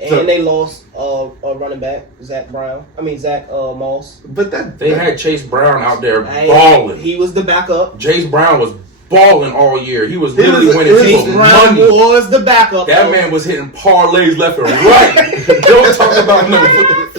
And they lost a running back, Zach Moss. But they had Chase Brown out there balling. He was the backup. Chase Brown was balling all year. He was literally winning Chase people Brown money. was the backup. That man was hitting parlays left and right. Don't talk about no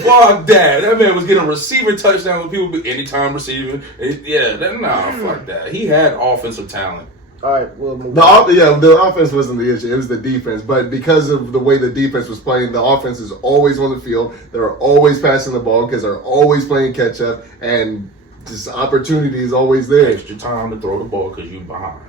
fuck that. That man was getting receiver touchdowns with people anytime receiving. Fuck that. He had offensive talent. All right, we'll move on. The offense wasn't the issue. It was the defense. But because of the way the defense was playing, the offense is always on the field. They're always passing the ball because they're always playing catch up, and this opportunity is always there. Extra time to throw the ball because you behind.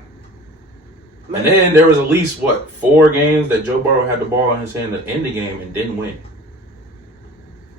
And then there was at least 4 games that Joe Burrow had the ball in his hand to end the game and didn't win.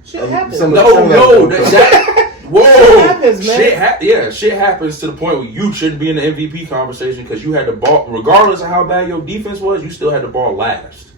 Shit happens. Whoa! Shit happens, man. Shit happens to the point where you shouldn't be in the MVP conversation because you had the ball, regardless of how bad your defense was. You still had the ball last.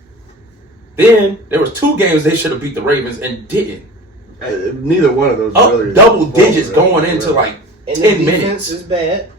Then there was 2 games they should have beat the Ravens and didn't. Neither one of those. Really double digits going into like and 10 the minutes. Defense is bad.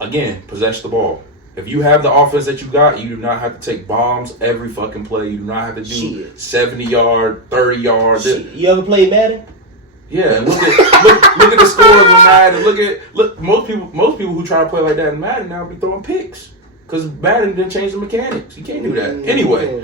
Again, possess the ball. If you have the offense that you got, you do not have to take bombs every fucking play. You do not have to do 70-yard, 30-yard. You ever played Madden? Yeah, and look at the scores of Madden. Look most people who try to play like that in Madden now be throwing picks because Madden didn't change the mechanics. You can't do that anyway.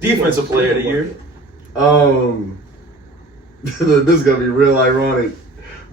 Defensive player of the year. This is gonna be real ironic,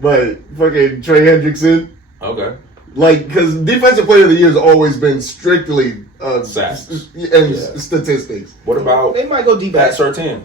but fucking Trey Hendrickson. Okay. Because defensive player of the year has always been strictly statistics. What about they might go deep Pat Surtain?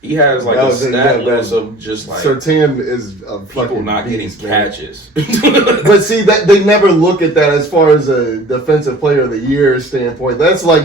He has like a stat list of just like Surtain is a people fucking not beast, getting catches. But see that they never look at that as far as a defensive player of the year standpoint. That's like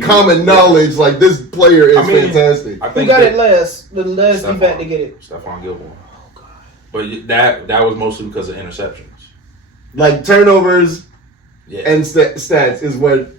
common knowledge. Like this player is fantastic. Who got it last? The last defense to get it. Stephon Gilmore. Oh god. But that was mostly because of interceptions. Like turnovers and stats is what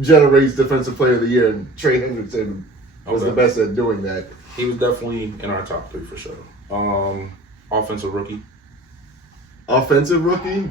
generates defensive player of the year. And Trey Hendrickson was the best at doing that. He was definitely in our top 3 for sure. Offensive rookie. Offensive rookie?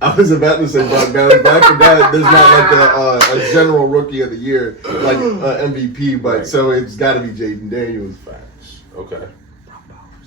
I was about to say Brock Bowers, but I forgot there's not like a general rookie of the year, like MVP, but so it's got to be Jaden Daniels. Facts. Okay.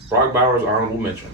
Brock Bowers, honorable mention.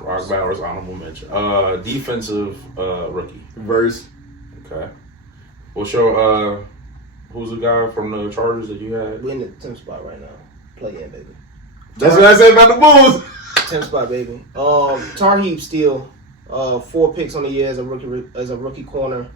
Brock Bowers, honorable mention. Defensive rookie. Verse. Okay. What's your who's the guy from the Chargers that you had? We're in the 10th spot right now. Play in, baby. That's what I said about the Bulls. 10th spot, baby. Tar Heap still 4 picks on the year as a rookie corner.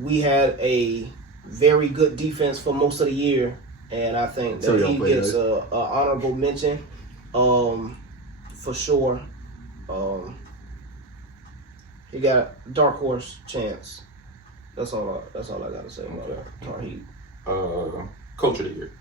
We had a very good defense for most of the year, and I think that he gets a honorable mention for sure. He got dark horse chance. That's all I gotta say about Tar Heap. Coach of the year.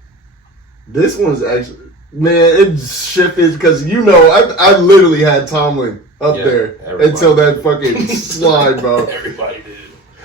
This one's actually, man, it shifted because I literally had Tomlin up there until that fucking slide, bro. Everybody did.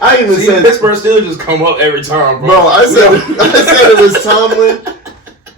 I even said Pittsburgh still just come up every time, bro. I said it was Tomlin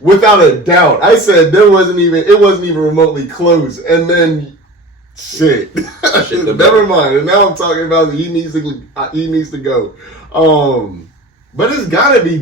without a doubt. I said it wasn't even remotely close, and then shit. Never mind. And now I'm talking about he needs to go. But it's gotta be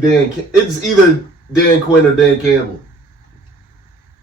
it's either Dan Quinn or Dan Campbell.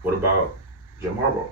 What about Jim Harbaugh?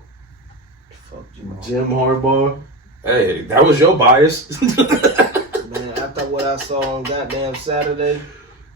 Fuck Jim Harbaugh. Hey, that was your bias. Man, after what I saw on goddamn Saturday.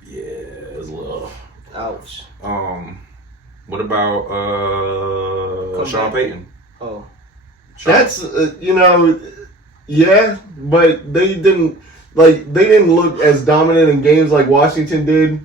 Yeah, it was a little. Ouch. What about Sean Payton? Oh. That's yeah, but they didn't look as dominant in games like Washington did.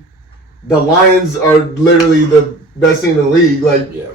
The Lions are literally the best team in the league. Yeah.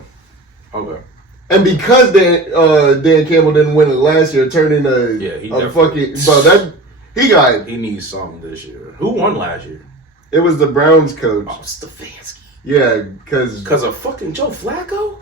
Okay. And because Dan Campbell didn't win it last year, it turned into a fucking. But he needs something this year. Who won last year? It was the Browns coach. Oh, Stefanski. Yeah, because of fucking Joe Flacco.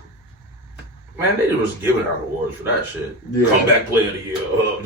Man, they was giving out awards for that shit. Yeah. Comeback player of the year. What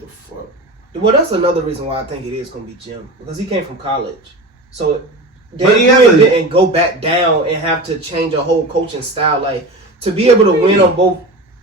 the fuck? Well, that's another reason why I think it is going to be Jim. Because he came from college. So Dan Quinn didn't go back down and have to change a whole coaching style. Like, to be able to win on both,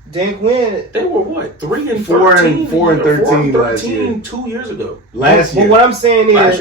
Dan Quinn. They were what, 3-13, 4-13 last year. 2 years ago. Last year. But what I'm saying is,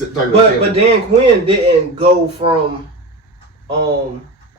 Dan Dan Quinn didn't go from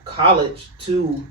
college to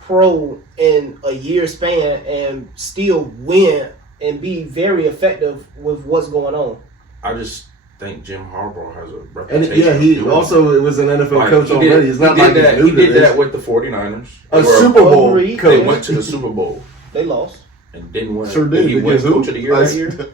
pro in a year span and still win and be very effective with what's going on. I just think Jim Harbaugh has a reputation. And he also was an NFL coach already. It's not he did that with the 49ers. A Super Bowl coach. They went to the Super Bowl. They lost. And didn't win. Sure did. He won Coach of the Year that year?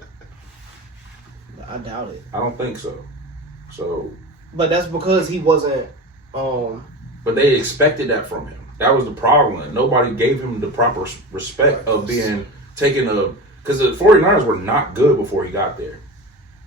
I doubt it. I don't think so. But that's because he wasn't... But they expected that from him. That was the problem. Nobody gave him the proper respect of being taken because the 49ers were not good before he got there.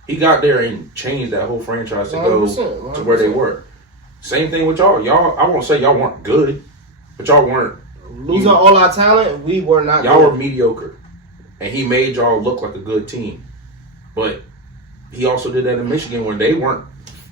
He got there and changed that whole franchise to go 100%. to where they were. Same thing with y'all. Y'all, I won't say y'all weren't good, but y'all weren't losing all our talent. We were not. Y'all good. were mediocre, and he made y'all look like a good team. But he also did that in Michigan when they weren't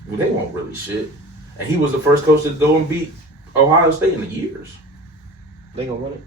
really shit. And he was the first coach to go and beat Ohio State in the years. They gonna win it.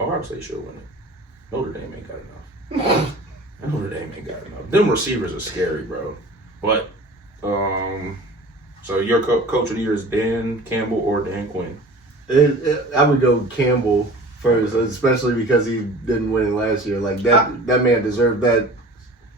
Ohio State should win it. Notre Dame ain't got enough. Notre Dame ain't got enough. Them receivers are scary, bro. But, so your coach of the year is Dan Campbell or Dan Quinn? I would go Campbell first, especially because he didn't win it last year. Like that man deserved that,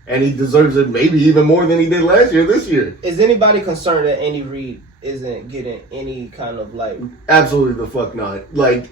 and he deserves it maybe even more than he did last year. This year, is anybody concerned that Andy Reid isn't getting any kind of like? Absolutely the fuck not. Like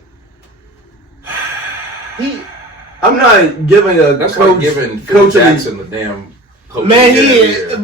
I'm not giving a that's coach, like giving Phil Jackson the damn coach. Man, he is. You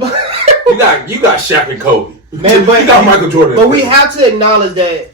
got Shaq and Kobe. Man, but you got Michael Jordan. But we have to acknowledge that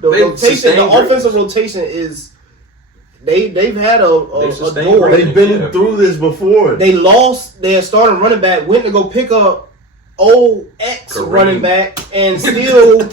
the offensive rotation is they've had a door. They've been through this before. They lost their starting running back, went to go pick up old running back, and still.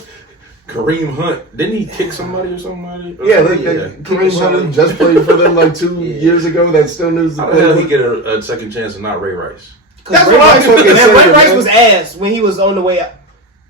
Kareem Hunt, didn't he kick somebody or somebody? Kareem Hunt just played for them like 2 years ago. That still news. How the hell he get a second chance and not Ray Rice? That's Ray Rice was ass when he was on the way out.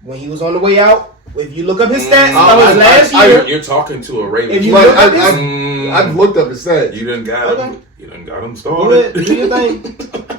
When he was on the way out, if you look up his stats, last year. You're talking to a Ravens. If you look up I've looked up his stats. You done got him. You done got him started. Do your thing.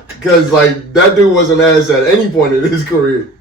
Because like that dude wasn't ass at any point in his career.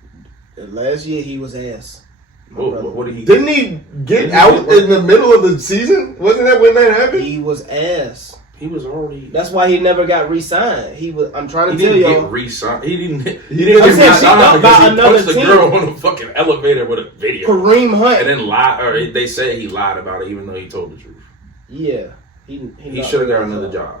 Last year he was ass. What did he? Didn't he get out in the middle of the season? Wasn't that when that happened? He was ass. He was already. That's why he never got re-signed. He was. I'm trying to tell you. He didn't get re-signed. He didn't get re-signed because he punched the girl on the fucking elevator with a video. Kareem Hunt. And then lied, or they say he lied about it, even though he told the truth. Yeah, he should have got another job.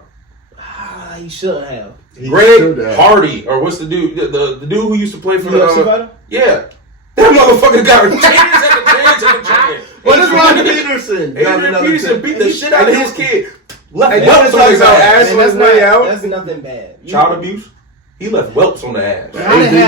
He shouldn't have. Greg Hardy, or what's the dude? The dude who used to play for the yeah. That motherfucker got a chance. What is Adrian Peterson? Adrian Peterson beat the shit out of his kid. Left whelps on his ass on his way out. That's nothing bad. Child abuse. He left whelps on the ass.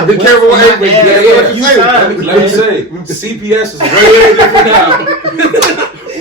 Be careful what Let me say, CPS is way different now.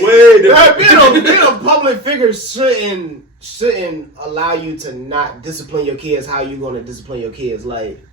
Way different. Being a public figure shouldn't allow you to not discipline your kids how you going to discipline your kids. Like,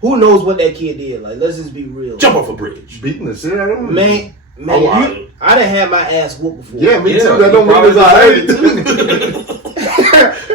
who knows what that kid did? Like, let's just be real. Jump off a bridge. Beating the shit out of him? Man, I done had my ass whooped before. Yeah, me too. That don't mean it's alright.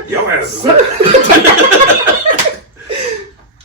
Your ass is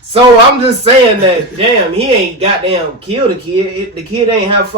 So I'm just saying that, damn, he ain't goddamn killed the kid. The kid ain't have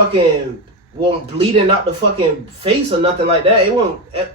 won't bleeding out the fucking face or nothing like that. It won't. An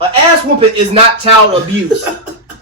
ass whooping is not child abuse.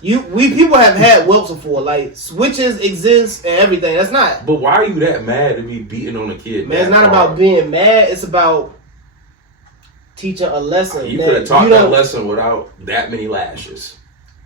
We people have had whelps before. Like, switches exist and everything. That's not. But why are you that mad to be beating on a kid? Man, it's not about being mad. It's about teaching a lesson. You could have taught that lesson without that many lashes.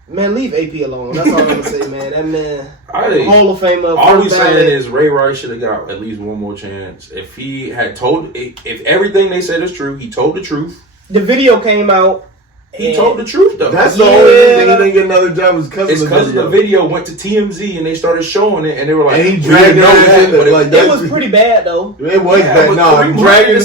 Man, leave AP alone. That's all I'm gonna say, man. That man, Hall of Famer. All we saying is Ray Rice should have got at least one more chance. If he had if everything they said is true, he told the truth. The video came out. He told the truth though. That's the only reason he didn't get another job was because the video went to TMZ and they started showing it and they were like, and he dragged it was pretty bad though. It was bad. No, dragging the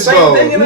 phone.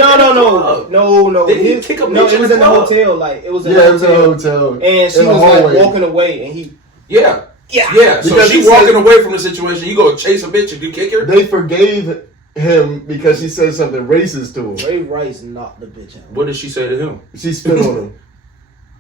No. Did he kick up? No, it was in the hotel. Like it was. It was in a hotel. And she was like walking away, and he. Yeah. Yeah, so Because she he walking said- away from the situation. You go chase a bitch and you kick her? They forgave him because she said something racist to him. Ray Rice knocked the bitch out. What did she say to him? She spit on him.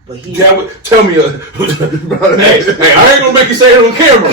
But he Tell me, hey, I ain't gonna make you say it on camera.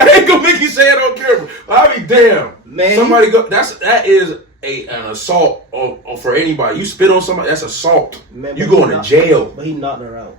I ain't gonna make you say it on camera. I'll be damn. Man, Somebody go. That is an assault for anybody. You spit on somebody, that's assault. Man, You but going he to knocked- jail. But he knocked her out.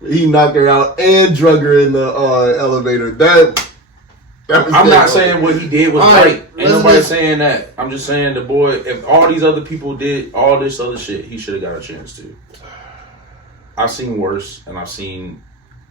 He knocked her out and drug her in the elevator. That was I'm dead not wrong. saying what he did was All right. right, Ain't let's nobody just- saying that. I'm just saying the boy. If all these other people did all this other shit, he should have got a chance to. I've seen worse, and I've seen.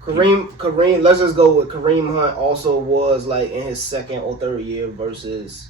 Kareem, let's just go with Kareem Hunt. Also was like in his second or third year versus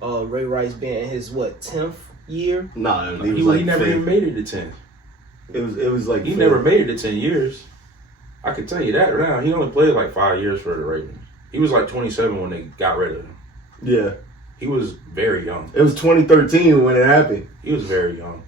Ray Rice being in his 10th year. Nah, He, was like never fifth. even made it to 10. It was like He fifth. never made it to 10 years. I can tell you that right now. He only played like 5 years for the Ravens. He was like 27 when they got rid of him. Yeah, He was very young. it was 2013 when it happened. He was very young.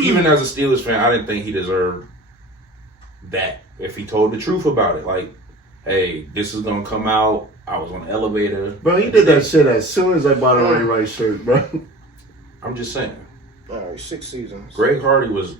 Even as a Steelers fan, I didn't think he deserved that. If he told the truth about it, like, hey, this is gonna come out. I was on the elevator. Bro, he did that shit as soon as I bought a Ray Rice shirt, bro. I'm just saying. All right, 6 seasons. Greg Hardy was.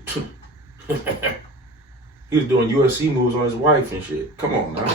He was doing UFC moves on his wife and shit. Come on now.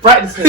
Practicing.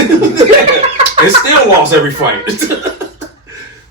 And still lost every fight.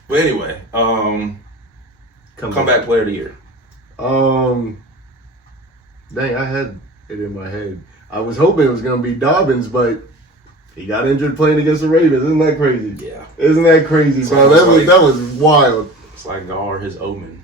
But anyway, comeback player of the year. Dang, I had it in my head. I was hoping it was gonna be Dobbins, but he got injured playing against the Ravens. Isn't that crazy? Yeah. Isn't that crazy, bro? almost That was wild. It's like God his omen.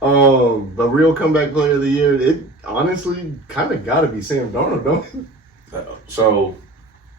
The real comeback player of the year, it honestly kind of got to be Sam Darnold, don't it? So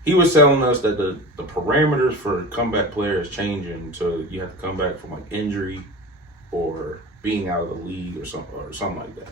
he was telling us that the parameters for comeback players changing, so you have to come back from like injury or being out of the league or something like that.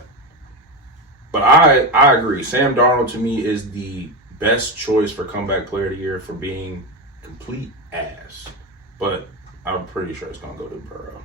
But I agree. Sam Darnold to me is the best choice for comeback player of the year for being complete ass. But I'm pretty sure it's gonna go to Burrow.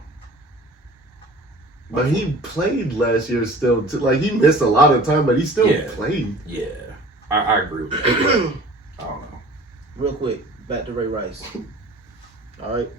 But he played last year still. Like, he missed a lot of time, but he still played. Yeah, I agree with that. I don't know. Real quick, back to Ray Rice. All right.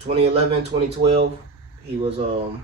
2011, 2012, he was What's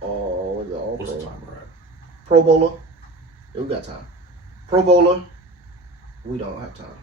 the time we're at? Pro Bowler. Yeah, we got time. Pro Bowler. We don't have time.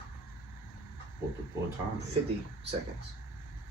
What time? 50 seconds.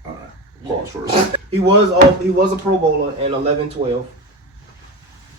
All right. Pause for a second. He was a Pro Bowler in 11, 12.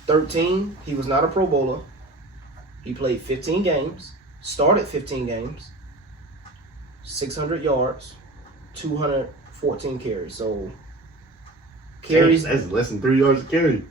13, he was not a Pro Bowler. He played 15 games, started 15 games, 600 yards, 214 carries. So carries, That's less than 3 yards a carry.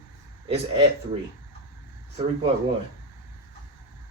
it's at 3.1.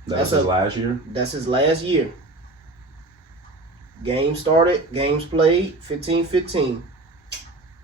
That's his last year? That's his last year. Games started, games played, 15-15.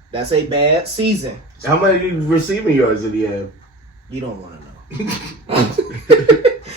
That's a bad season. How many receiving yards did he have? You don't want to know.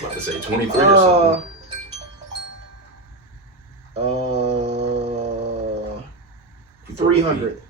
About to say 23 or something. 300.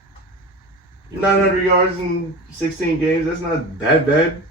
900 yards in 16 games. That's not that bad.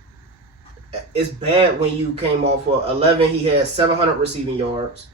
It's bad when you came off of 11. He had 700 receiving yards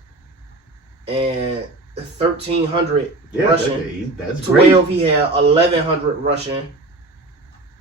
and 1,300 rushing. That's great. 12, he had 1,100 rushing,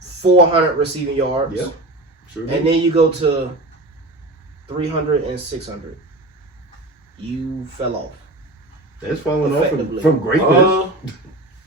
400 receiving yards. Yep. Sure And did. then you go to 300 and 600. You fell off. That's falling off Effectively. from greatness.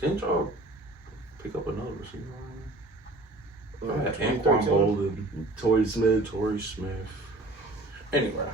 Didn't y'all pick up another receiver? I had 2013. Anquan Bolden, Torrey Smith. Torrey Smith. Anyway,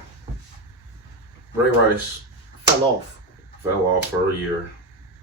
Ray Rice Fell off. fell off for a year.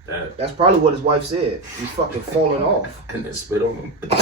That's probably what his wife said. He's fucking falling off. And then spit on him. I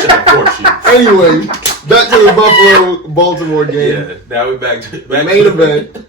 should have forced you. Anyway, back to the Buffalo-Baltimore game. Yeah, now we're back to The main event.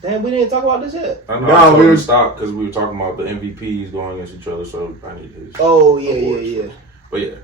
Damn, we didn't talk about this yet. I know. No, I told we him were- to stop because we were talking about the MVPs going against each other, so I need his. Oh, yeah. awards. But yeah,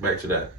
back to that.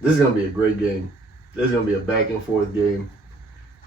This is going to be a great game. This is going to be a back and forth game.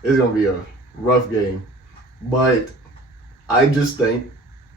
This is going to be a rough game. But I just think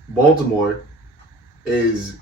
Baltimore is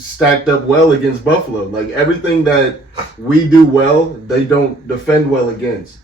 stacked up well against Buffalo. Like everything that we do well, they don't defend well against.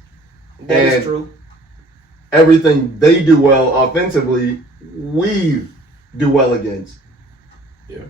That is true. Everything they do well offensively, we do well against. Yeah.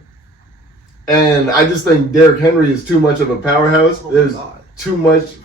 And I just think Derrick Henry is too much of a powerhouse. There's too much.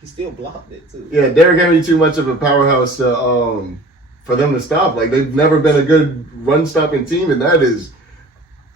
He still blocked it too. Yeah, Derrick Henry too much of a powerhouse to for them to stop. Like they've never been a good run stopping team, and that is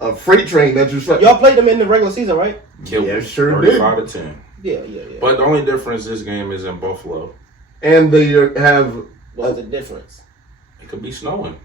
a freight train that you're. Y'all played them in the regular season, right? Yeah, sure did. 35 to 10. Yeah. But the only difference this game is in Buffalo. And they have. What's the difference? It could be snowing.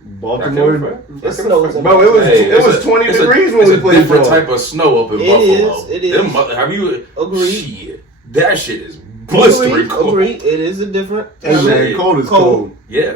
Baltimore. It snows. Bro, it was 20 degrees when we played. It's a different type of snow up in Buffalo. It is. Have you? Agreed. Shit, that shit is blistering cold. Agreed. It is a different. And cold is cold. Yeah.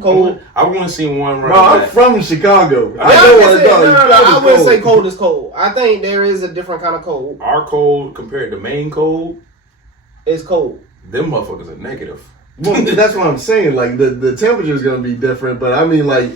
Cold. I want to see one Bro, run. I'm from Chicago. I wouldn't say cold is cold. I think there is a different kind of cold. Our cold compared to Maine cold, it's cold. them motherfuckers are negative. Well, that's what I'm saying. Like the temperature is going to be different, but I mean, like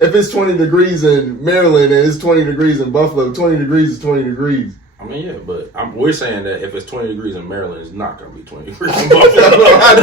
if it's 20 degrees in Maryland and it's 20 degrees in Buffalo, 20 degrees is 20 degrees. I mean, yeah, but we're saying that if it's 20 degrees in Maryland, it's not going to be 20 degrees in Buffalo. I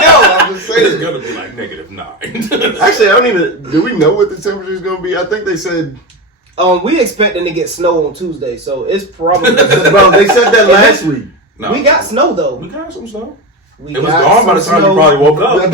know. I'm just saying. It's going to be like -9. Actually, I don't even. Do we know what the temperature is going to be? I think they said. We expecting to get snow on Tuesday, so it's probably. Bro, they said that last week. No, we got snow though. We got some snow. It was gone by the time you probably woke up.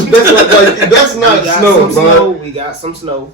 That's not snow, bro. We got some snow.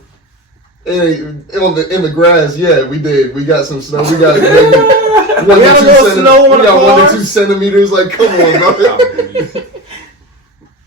In the grass, yeah, we did. We got some snow. We got maybe we had a little snow on the cars. 1 to 2 centimeters. Like, come on, bro.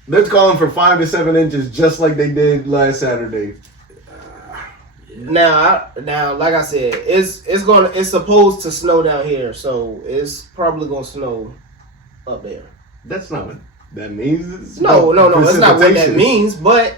They're calling for 5 to 7 inches, just like they did last Saturday. Now, like I said, it's supposed to snow down here, so it's probably gonna snow up there. That's not what that means. No, that's not what that means. But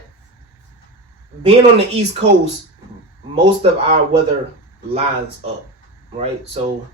being on the East Coast, most of our weather lines up, right? So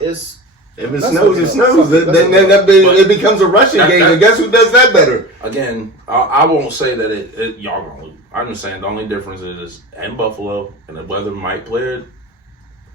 if it snows, it snows. Then it becomes a Russian game, and guess who does that better? Again, I won't say that y'all gonna lose. I'm just saying the only difference is in Buffalo, and the weather might play it.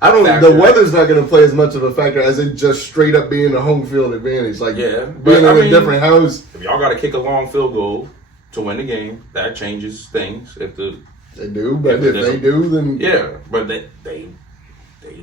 The weather's not going to play as much of a factor as it just straight up being a home field advantage. Like, being in a different house. If y'all got to kick a long field goal to win the game, that changes things. They do, but if they do, then yeah, but they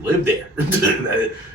live there.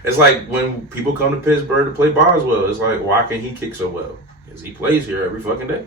It's like when people come to Pittsburgh to play Boswell. It's like, why can he kick so well? Because he plays here every fucking day.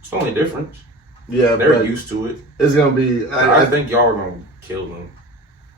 It's the only difference. Yeah, they're used to it. It's gonna be. I think y'all are gonna kill them.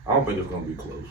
I don't think it's gonna be close.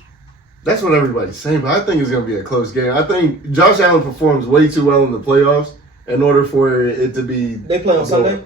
That's what everybody's saying, but I think it's gonna be a close game. I think Josh Allen performs way too well in the playoffs in order for it to be. They play on Sunday.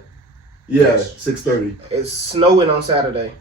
Yeah, 6:30. It's snowing on Saturday.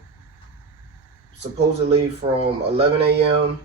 Supposedly from 11 a.m.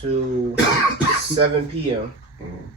to 7 p.m.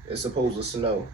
It's supposed to snow.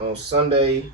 On Sunday,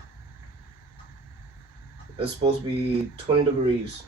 it's supposed to be 20 degrees.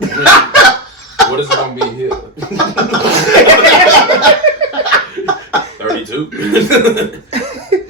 What is it going to be here? 32?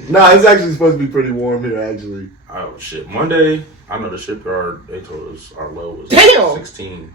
Nah, it's actually supposed to be pretty warm here, actually. Oh, shit. Monday, I know the shipyard, they told us our low was 16.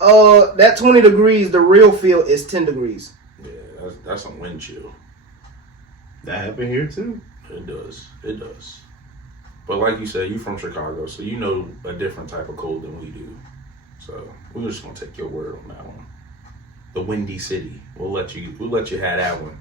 That 20 degrees, the real feel is 10 degrees. Yeah, that's some wind chill. That happened here, too. It does. But like you said, you from Chicago, so you know a different type of cold than we do. So we're just gonna take your word on that one. The Windy City. We'll let you have that one.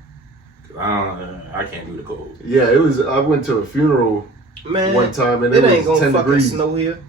'Cause I can't do the cold. Yeah, it was. I went to a funeral one time and it ain't was gonna 10 fucking degrees. snow here.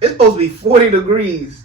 It's supposed to be 40 degrees.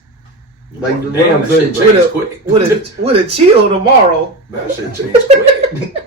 Like Damn, what I'm that saying, shit changed quick. With a chill tomorrow. That shit changed quick.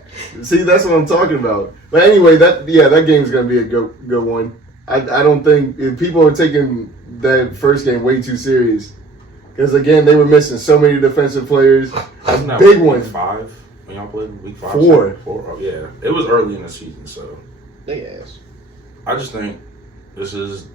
See, that's what I'm talking about. But anyway, that game's gonna be a good one. I don't think if people are taking that first game way too serious, because again they were missing so many defensive players, big ones. 5 when y'all played week 5. 4. 4. Oh yeah, it was early in the season, so They ass. I just think this is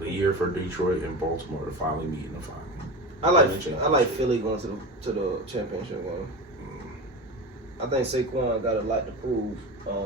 the year for Detroit and Baltimore to finally meet in the final. I like Philly going to the championship game. I think Saquon got a lot to prove,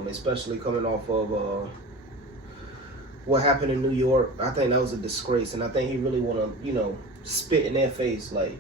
especially coming off of what happened in New York. I think that was a disgrace, and I think he really want to, spit in their face like,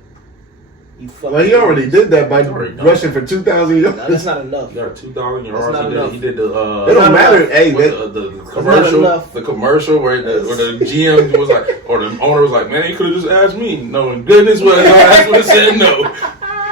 you fucking. Well, he already did that by rushing for 2,000 yards. No, that's not enough. He got 2,000 That's yards. not enough. He did the. It don't matter. Hey, the commercial. The commercial where the GM was like, or the owner was like, man, you could have just asked me. Knowing goodness well, I would have said no.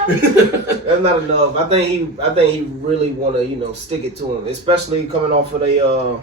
That's not enough. I think he really want to stick it to him, especially coming off of the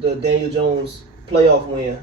Daniel Jones playoff win.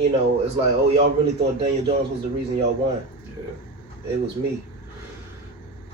It's like, oh, y'all really thought Daniel Jones was the reason y'all won. Yeah, it was me.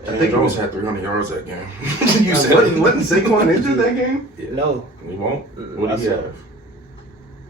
I think Jones had 300 yards that game. You said wasn't Saquon injured that game? Yeah. No, we won't. What did he have?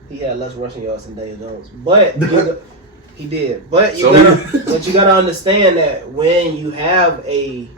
He had less rushing yards than Daniel Jones, but he did. But you gotta understand that when you have a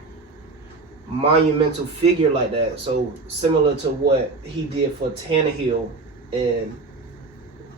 monumental figure like that, so similar to what he did for Tannehill, and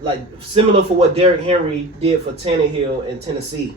like similar for what Derrick Henry did for Tannehill in Tennessee,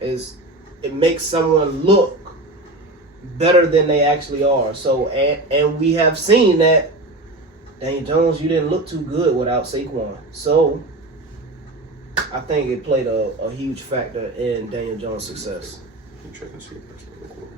is it makes someone look better than they actually are. So and we have seen that Daniel Jones, you didn't look too good without Saquon. So I think it played a huge factor in Daniel Jones' success. I'm checking to see if that's real quick.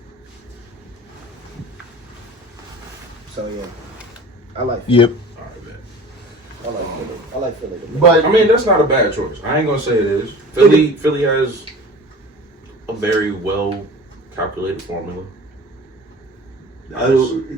So yeah, I like. Yep. All right, man. I like Philly. But I mean, that's not a bad choice. I ain't gonna say it is. Philly has a very well calculated formula.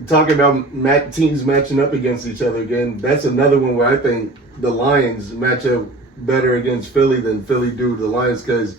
talking about teams matching up against each other again, that's another one where I think the Lions match up better against Philly than Philly do the Lions, because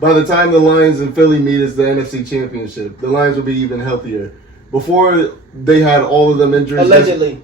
by the time the Lions and Philly meet, it's the NFC Championship. The Lions will be even healthier. Before they had all of them injuries. Allegedly.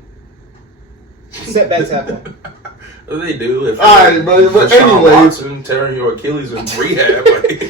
Setbacks happen. They do. If all right, but anyway, Watson tearing your Achilles in rehab.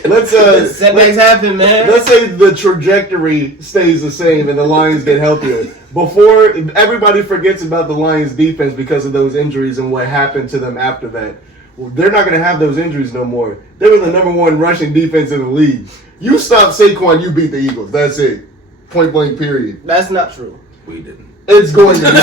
let's setbacks happen, man. Let's say the trajectory stays the same and the Lions get healthier. Before everybody forgets about the Lions defense because of those injuries and what happened to them after that. Well, they're not going to have those injuries no more. They were the number one rushing defense in the league. You stop Saquon, you beat the Eagles. That's it. Point blank. Period. That's not true. We didn't. It's going to be.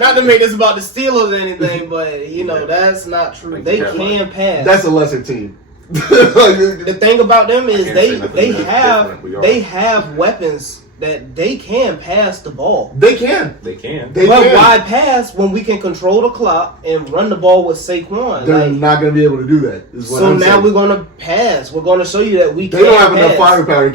Not to make this about the Steelers or anything, but that's not true. They can pass. That's a lesser team. The thing about them is they have weapons that they can pass the ball. They can. But why pass when we can control the clock and run the ball with Saquon? They're not going to be able to do that. So now we're going to pass. We're going to show you that we can. They don't have enough firepower to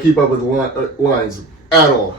keep up with the Lions at all.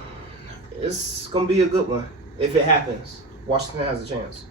It's going to be a good one if it happens. Washington has a chance.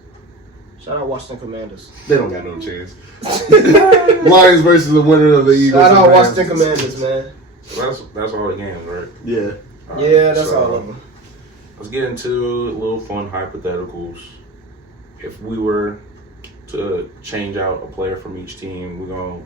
Shout out Washington Commanders. They don't got no chance. Lions versus the winner of the Eagles. Shout out Washington Commanders, man. That's all the games, right? Yeah. Yeah, that's all of them. Let's get into a little fun hypotheticals. If we were to change out a player from each team, we're gonna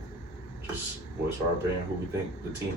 just voice our opinion who we think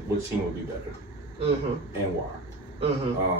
which team would be better, and why.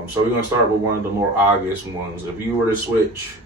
So we're gonna start with one of the more obvious ones. If you were to switch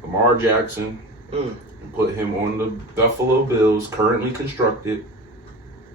Lamar Jackson and put him on the Buffalo Bills, currently constructed,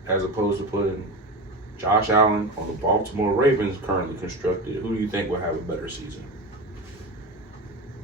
as opposed to putting Josh Allen on the Baltimore Ravens, currently constructed, who do you think will have a better season?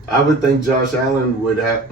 I would think Josh Allen would have.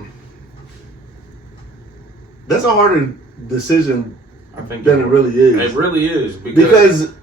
That's a harder decision than it really is. It really is because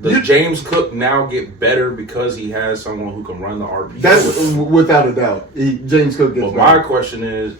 does James Cook now get better because he has someone who can run the RPO? That's without a doubt. James Cook gets better. My question is,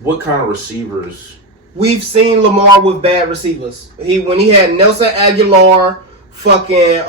what kind of receivers? We've seen Lamar with bad receivers. When he had Nelson Aguilar, fucking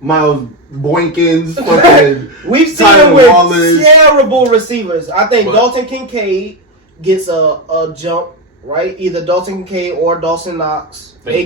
Miles Boykins, fucking we've seen him with terrible receivers. I think Dalton Kincaid gets a jump, right? Either Dalton Kincaid or Dawson Knox. They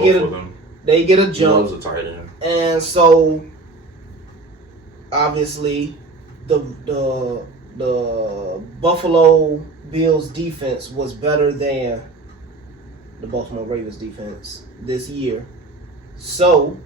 get a jump. Loves a tight end. And so obviously the Buffalo Bills defense was better than the Baltimore Ravens defense this year. So,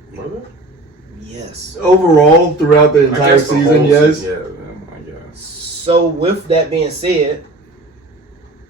yes. Overall, throughout the entire season, yes. Yeah, I guess. So, with that being said,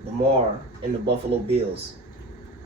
Lamar and the Buffalo Bills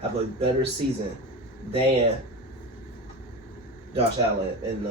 have a better season than Josh Allen and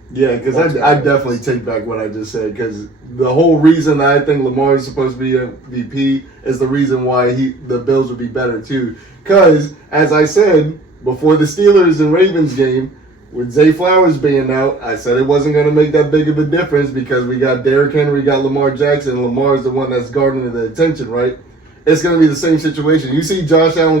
Yeah, because I definitely take back what I just said. Because the whole reason I think Lamar is supposed to be MVP is the reason why the Bills would be better too. Because as I said before the Steelers and Ravens game, with Zay Flowers being out, I said it wasn't going to make that big of a difference because we got Derrick Henry, we got Lamar Jackson. Lamar's the one that's garnering the attention, right? It's going to be the same situation. You see Josh Allen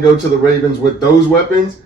go to the Ravens with those weapons,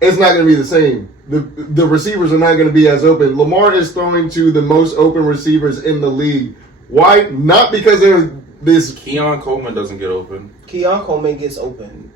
it's not going to be the same. The receivers are not going to be as open. Lamar is throwing to the most open receivers in the league. Why? Not because they're this. Keon Coleman doesn't get open. Keon Coleman gets open.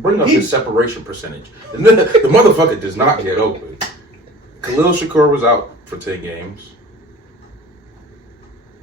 Bring up his separation percentage. The motherfucker does not get open. Khalil Shakur was out for 10 games.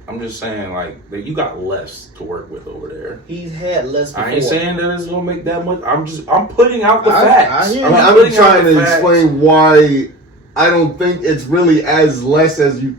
I'm just saying, like, you got less to work with over there. He's had less before. I ain't saying that it's gonna make that much. I'm putting out the facts. I'm trying to explain why I don't think it's really as less as you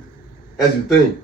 think,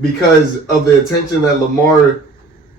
because of the attention that Lamar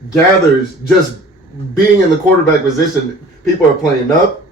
gathers just being in the quarterback position. People are playing up.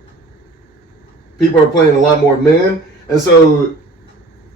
People are playing a lot more man, and so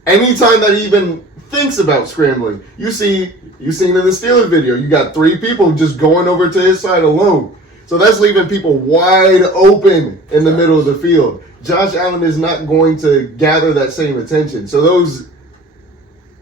anytime that he even thinks about scrambling, you seen in the Steelers video, you got 3 people just going over to his side alone. So that's leaving people wide open in the middle of the field. Josh Allen is not going to gather that same attention. So those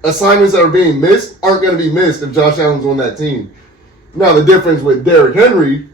assignments that are being missed aren't going to be missed if Josh Allen's on that team. Now, the difference with Derrick Henry,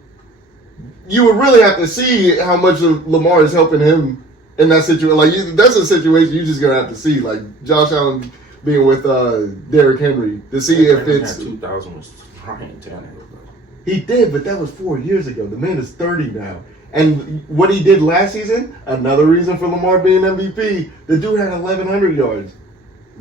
you would really have to see how much of Lamar is helping him in that situation. Like, that's a situation you're just going to have to see. Like, Josh Allen being with Derrick Henry to see if it's 2000 was Ryan Tannehill. He did, but that was 4 years ago. The man is 30 now. And what he did last season, another reason for Lamar being MVP, the dude had 1,100 yards.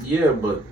Yeah, but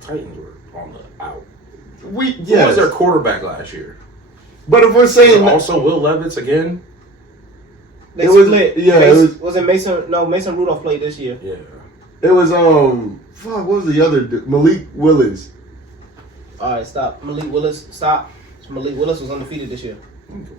Titans were on the out. Who was their quarterback last year? But if we're saying also Will Levis again, it was split. Yeah, was it Mason? No, Mason Rudolph played this year. Yeah, it was what was the other dude? Malik Willis. All right, stop. Malik Willis, stop. Malik Willis was undefeated this year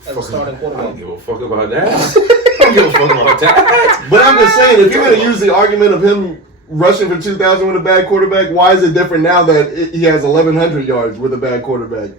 as a starting quarterback. I don't give a fuck about that. I don't give a fuck about that. But I'm just saying, if you're going to use the argument of him rushing for 2,000 with a bad quarterback, why is it different now that he has 1,100 yards with a bad quarterback?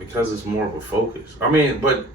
Because it's more of a focus. I mean, but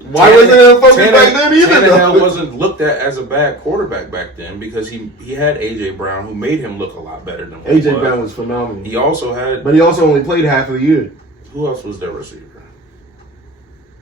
why wasn't it a focus back then either? Tannehill wasn't looked at as a bad quarterback back then because he had A.J. Brown, who made him look a lot better than what A.J. Brown was phenomenal. He also had... But he also only played half of the year. Who else was their receiver?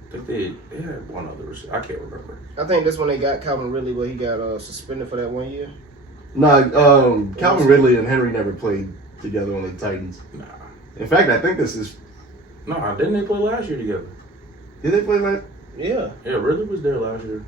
I think they had one other receiver. I can't remember. I think that's when they got Calvin Ridley, but he got suspended for that 1 year. Nah, Calvin Ridley and Henry never played together on the Titans. Nah. In fact, I think this is... Nah, didn't they play last year together? Did they play last? Yeah. Yeah, Ridley was there last year.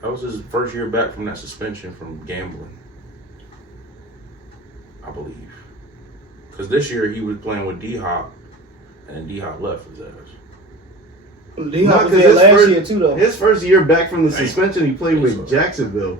That was his first year back from that suspension from gambling, I believe. Because this year he was playing with D-Hop, and D-Hop left his ass. D-Hop was there last year too, though. His first year back from the suspension, he played with Jacksonville.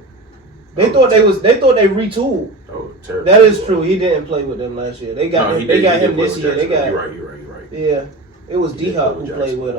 They thought they retooled. Oh, terrible. That is true. He didn't play with them last year. They got him. They got him this year. They got. You're right. Yeah, it was D-Hop who played with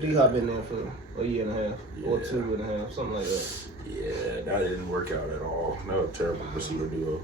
D-Hop in there for a year and a half or 2.5, something like that. Yeah, that didn't work out at all. That was a terrible receiver duo.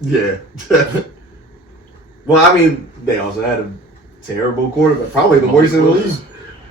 Yeah. Well, I mean, they also had a terrible quarterback. Probably the worst in the league.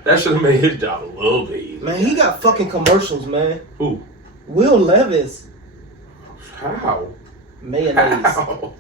That should have made his job a little bit easier. Man, he got fucking commercials, man. Who? Will Levis. How? Mayonnaise. How?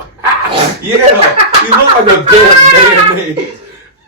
Yeah, he looked like a damn mayonnaise.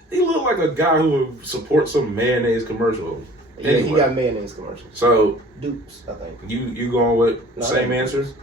He looked like a guy who would support some mayonnaise commercial. Yeah, anyway. He got mayonnaise commercials. So Dupes, I think. You going with same answers?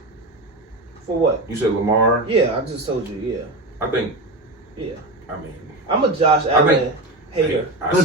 For what? You said Lamar. Yeah, I just told you. Yeah. I think. Yeah. I mean, I'm a Josh Allen hater. But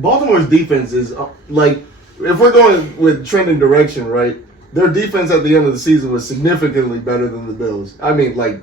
Baltimore's defense is like, if we're going with trending direction, right? Their defense at the end of the season was significantly better than the Bills. I mean, like,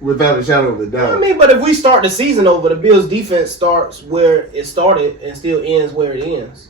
without a shadow of a doubt. I mean, but if we start the season over, the Bills' defense starts where it started and still ends where it ends.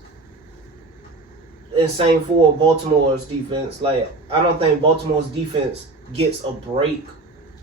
And same for Baltimore's defense. Like, I don't think Baltimore's defense gets a break.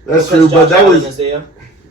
That's true, but that was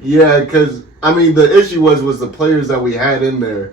Yeah, because I mean the issue was the players that we had in there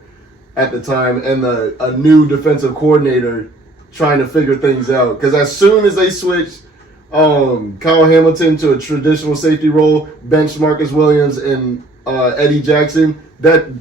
at the time, and a new defensive coordinator trying to figure things out. Because as soon as they switched Kyle Hamilton to a traditional safety role, benched Marcus Williams and Eddie Jackson, that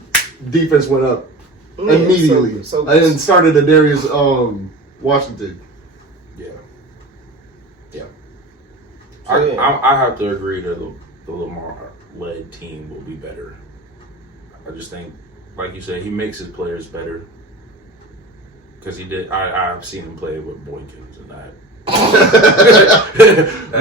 defense went up immediately, and then started Darius Washington. Yeah. I have to agree that the Lamar-led team will be better. I just think, like you said, he makes his players better. Because he did. I've seen him play with Boykins and that.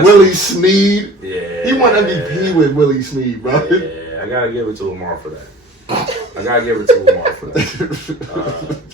Willie Snead. Yeah. He won MVP with Willie Snead, bro. Yeah, I gotta give it to Lamar for that.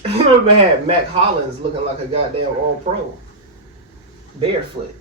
You remember had Mac Hollins looking like a goddamn all-pro. Barefoot.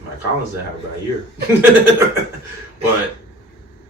Mike Collins didn't have a bad year. But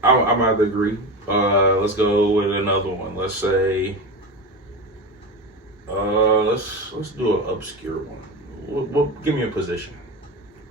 I'm gonna have to agree. Let's go with another one. Let's say let's do an obscure one. Give me a position.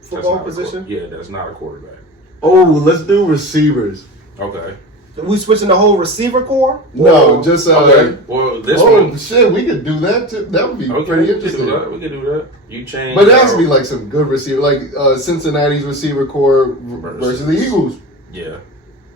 Football position? That's not a quarterback. Oh, let's do receivers. Okay. We switching the whole receiver core? No, just okay. Well, this one. Shit, we could do that too. That would be pretty interesting. We could do that. You change. But it has to be like some good receiver, like Cincinnati's receiver core versus the Eagles. Yeah.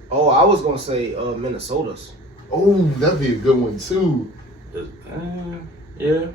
Oh, I was gonna say Minnesota's. Oh, that'd be a good one too. Yeah.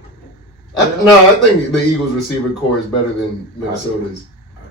I think the Eagles receiver core is better than Minnesota's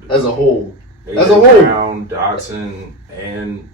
as a whole. Brown, Dotson, and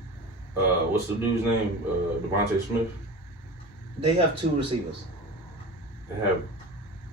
what's the dude's name? Devontae Smith. They have two receivers. They have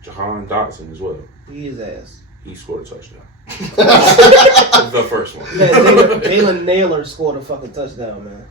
Jahan Dotson as well. He is ass. He scored a touchdown. The first one. Jalen Naylor scored a fucking touchdown, man.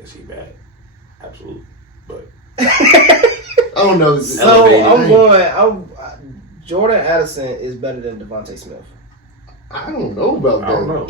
Is he bad? Absolutely. But I don't know. So Jordan Addison is better than Devontae Smith. I don't know about that. I don't know.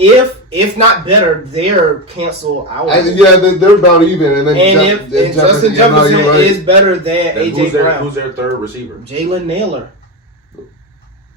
If not better, they're canceled out. They're about even. And then Justin Jefferson is better than AJ Brown. Who's their third receiver? Jalen Naylor.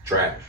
Trash.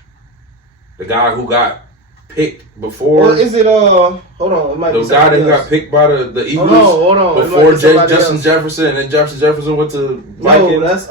The guy who got picked before. Or is it hold on? It might the be guy that else. got picked by the Eagles. Hold on. Before Justin Jefferson, and then Justin Jefferson went to Vikings. No, that's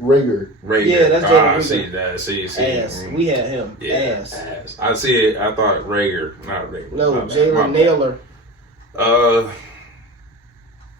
Rager. Yeah, that's Jalen Rager. See that. See. Ass. We had him. Yeah, ass. I see it. I thought Rager, not Rager. No, Jalen Naylor. I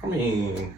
mean,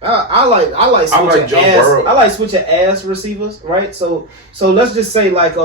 I like switching Joe ass. Burrow. I like switching ass receivers, right? So let's just say like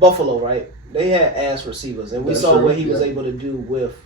Buffalo, right? They had ass receivers, and we saw what he was able to do with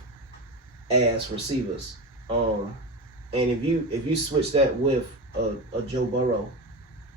ass receivers. And if you switch that with a Joe Burrow,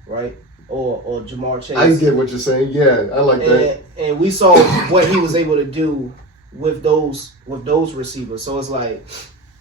right, or Jamar Chase, I get what you're saying. Yeah, I like that. And we saw what he was able to do with those receivers. So it's like,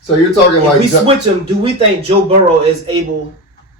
so you're talking like if we switch them, do we think Joe Burrow is able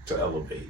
to elevate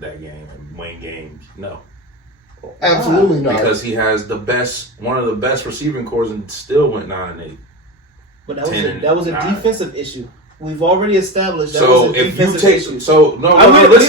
that game and win games? No, absolutely not. Because he has one of the best receiving cores, and still went 9-8. But that was a defensive issue. We've already established that so was a if you defensive take issue.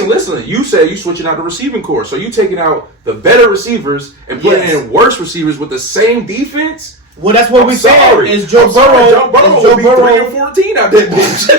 Listen. You said you switching out the receiving core, so you taking out the better receivers and putting in worse receivers with the same defense. Well, that's what we said. Is Joe Burrow? Joe Burrow would be 3-14 out that bitch.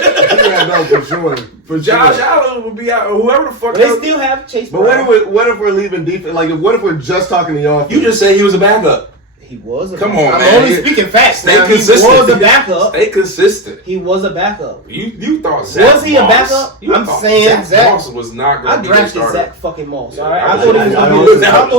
Yeah, no, for sure. Josh Allen would be out. Whoever the fuck. But they still have Chase Brown. But what if we're leaving defense? Like, what if we're just talking the offense? You just said he was a backup. He was a Come backup. on, man. I'm only speaking facts. Stay now. consistent. He was a backup. Stay consistent. He was a backup. You thought Zach was he a backup? I'm saying Zach Moss was not going to be the I drafted starter. Zach fucking Moss. Yeah, All right, I thought he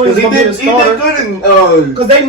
was going to be the starter. He did good because they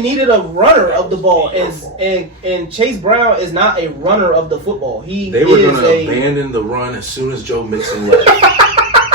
needed a runner of the ball, and Chase Brown is not a runner of the football. They were going to abandon the run as soon as Joe Mixon left.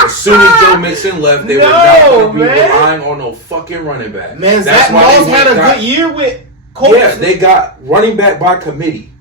As soon as Joe Mixon left, they were not going to be relying on no fucking running back. Man, Zach Moss had a good year with Colts. Yeah, they got running back by committee.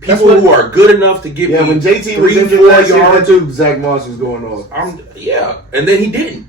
People who are good enough to give me when JT was 3-4 yards. yards. Zach Moss was going off. And then he didn't.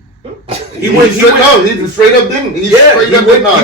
He straight up didn't. He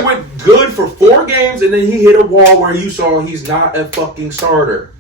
went good for 4 games, and then he hit a wall where you saw he's not a fucking starter.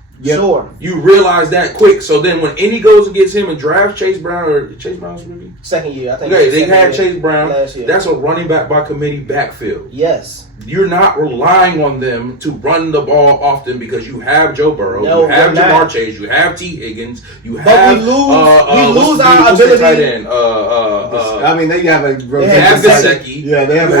Sure. You realize that quick. So then when any goes and gets him and drafts Chase Brown, or Chase Brown's rookie? Second year, I think. Okay, they had Chase Brown. Last year. That's a running back by committee backfield. Yes. You're not relying on them to run the ball often because you have Joe Burrow, No, you have they're Jamar not. Chase, you have T. Higgins, you But have we lose our what's the ability. tight end? I mean, they have a You have Gesicki. Yeah, they have you a-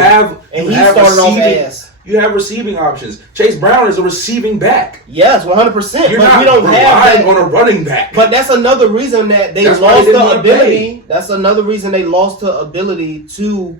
have And you he have started off receiving. ass. You have receiving options. Chase Brown is a receiving back. Yes, 100%. You're But not we don't have relying that. on a running back. But that's another reason that they That's why they lost didn't the wanna ability. That's another reason they lost the ability to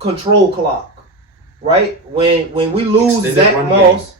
control clock. Right? When we lose Extended Zach run Moss,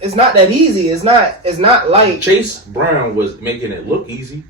it's not that easy. It's not like Chase Brown was making it look easy.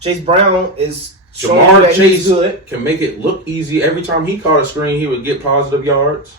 Chase Brown is showing Jamar that he's Chase good. can make it look easy. Every time he caught a screen, he would get positive yards.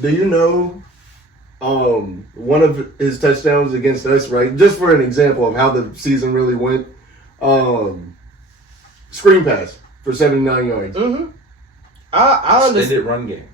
Do you know one of his touchdowns against us, right? Just for an example of how the season really went. Screen pass for 79 yards. Mm-hmm. I understand. Extended run game.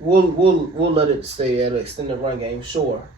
We'll let it stay at an extended run game, sure.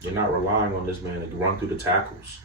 You're not relying on this man to run through the tackles.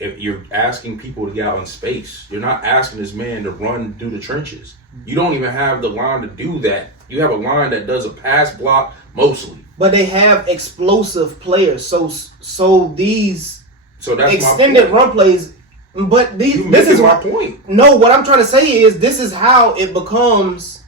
If you're asking people to get out in space, you're not asking this man to run through the trenches. You don't even have the line to do that. You have a line that does a pass block mostly. But they have explosive players, so these So that's extended my point. run plays. But these, You this is making my what, point. No, what I'm trying to say is this is how it becomes.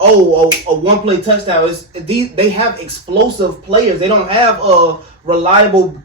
A one-play touchdown is they have explosive players. They don't have a reliable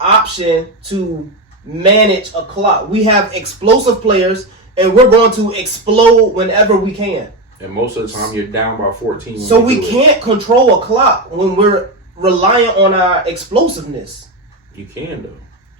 option to manage a clock. We have explosive players, and we're going to explode whenever we can. And most of the time, you're down by 14. when So you we do it. can't control a clock when we're reliant on our explosiveness. You can though.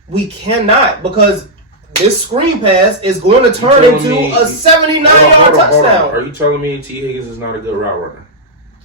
We cannot, because this screen pass is going to turn telling into me- a 79-yard Hold on. touchdown. Are you telling me T. Higgins is not a good route runner?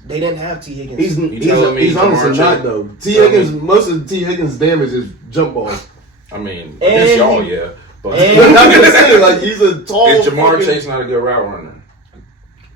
They didn't have T. Higgins. He's honestly Jamar not Chase- though. T. Higgins, most of T. Higgins' damage is jump balls. I mean, And against y'all, he- yeah. But and- I'm just saying, like he's a tall. is Jamar fucking- Chase not a good route runner?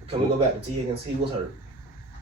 Can we go back to T. Higgins? He was hurt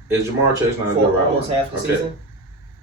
Is Jamar Chase not a good for route almost runner? half the season.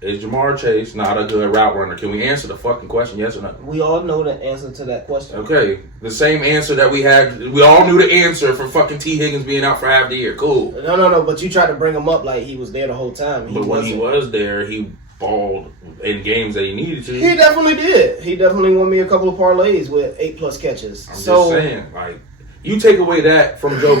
Is Jamar Chase not a good route runner? Can we answer the fucking question, yes or no? We all know the answer to that question. Okay, the same answer that we had. We all knew the answer for fucking T. Higgins being out for half the year. Cool. No. But you tried to bring him up like he was there the whole time. But when he was there, he balled in games that he needed to. He definitely did. He definitely won me a couple of parlays with 8+ catches. I'm so just saying, like, you take away that from Joe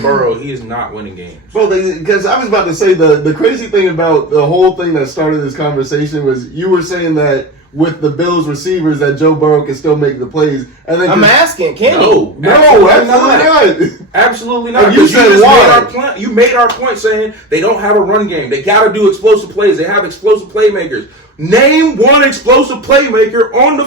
Burrow, he is not winning games. Well, because I was about to say the crazy thing about the whole thing that started this conversation was you were saying that with the Bills receivers that Joe Burrow can still make the plays, and then I'm asking, can No, no, absolutely absolutely not. Absolutely not. And you said just why? you made our point saying they don't have a run game. They got to do explosive plays. They have explosive playmakers. Name one explosive playmaker on the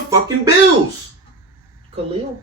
fucking Bills. Khalil?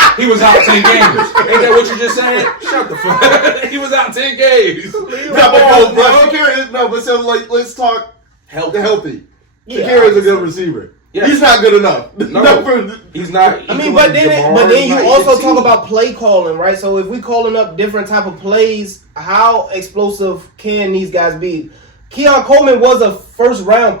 He was out 10 games. Ain't that what you just said? Shut the fuck. He was out 10 games. But so like let's talk healthy. Yeah, Shakira is a good receiver. Yeah. He's not good enough. No, he's not. I mean, but then you also talk about play calling, right? So if we calling up different type of plays, how explosive can these guys be? Keon Coleman was a first round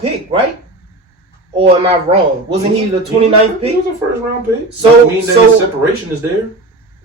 pick, right? Or am I wrong? Wasn't he the 29th He pick? was a first round pick. So- Doesn't mean that so- his separation is there.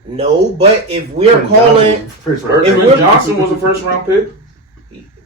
No, but if we're calling, Bertrand Johnson was a first round pick.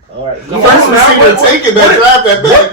all right, The first round taking that draft that back.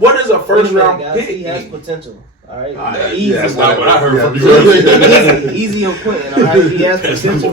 What is a first round guys, pick? he has mean? potential. All right, yeah, easy. that's not what I heard from you. Easy on Quentin. All right, he has potential.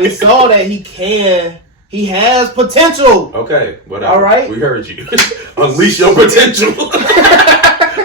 We saw that he has potential. Okay, whatever. All right. We heard you. Unleash your potential.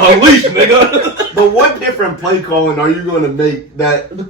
Unleash, nigga. But what different play calling are you going to make that? The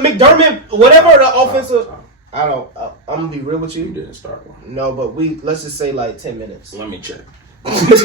McDermott, whatever the offensive. I don't. I'm gonna be real with You you. didn't start one. No, but let's just say like 10 minutes. Let me check. This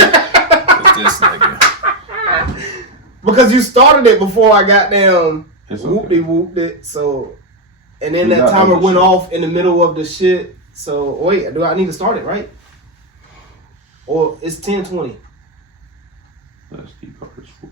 nigga. Because you started it before I got down It's whoop-de okay. whooped it. So, and then You that got timer other went shit. off in the middle of the shit. So wait, do I need to start it right? Or it's 10:20. That's the card's full.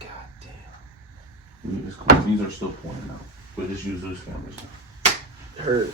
God damn. It's cool. These are still pointing out. But just use those cameras now. Heard.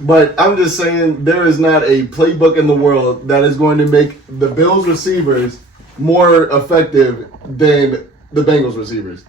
But I'm just saying there is not a playbook in the world that is going to make the Bills receivers more effective than the Bengals receivers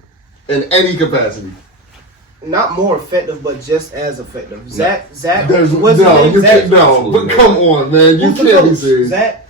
in any capacity. Not more effective, but just as effective. Zach, There's what's his name? Zach, but come on, man, you who's the can't be coach? serious. Zach,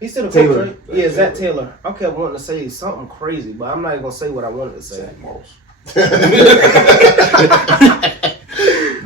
he's still the Taylor. coach, right? Yeah, Zach Taylor. I kept wanting to say something crazy, but I'm not even gonna say what I wanted to say. Zach Moss.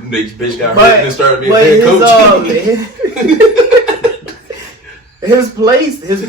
Next bitch got hurt and started being head coach. His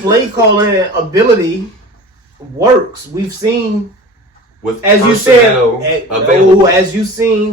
play calling ability works. We've seen, With as you said, available.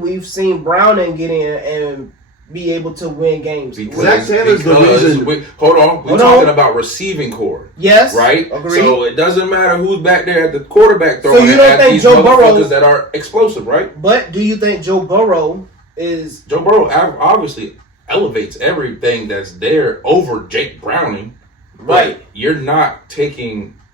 we've seen Browning get in and be able to win games. Zach Taylor's the reason. Hold on, we're talking about receiving core. Yes, Right? Agreed. So it doesn't matter who's back there at the quarterback throwing you it don't at think these Joe Burrow- motherfuckers that are explosive, right? But do you think Joe Burrow is? Joe Burrow obviously elevates everything that's there over Jake Browning. Right. But you're not taking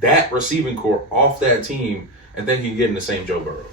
that receiving core off that team and thinking you're getting the same Joe Burrow.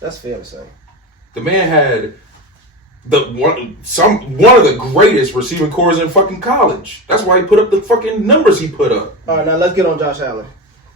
That's fair to say. The man had one of the greatest receiving cores in fucking college. That's why he put up the fucking numbers he put up. All right, now let's get on Josh Allen.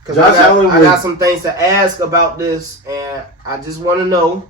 Because Josh Allen I got some things to ask about this, and I just want to know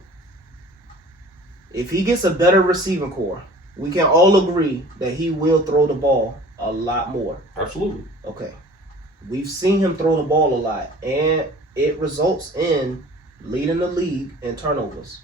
if he gets a better receiving core. We can all agree that he will throw the ball a lot more. Absolutely. Okay. We've seen him throw the ball a lot, and it results in leading the league in turnovers.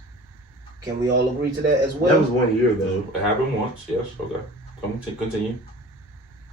Can we all agree to that as well? That was 1 year though. It happened once, yes. Okay. Continue.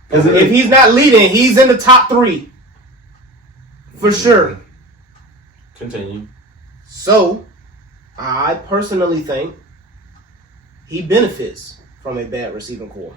If he's not leading, he's in the top 3. For sure. Continue. So, I personally think he benefits from a bad receiving core.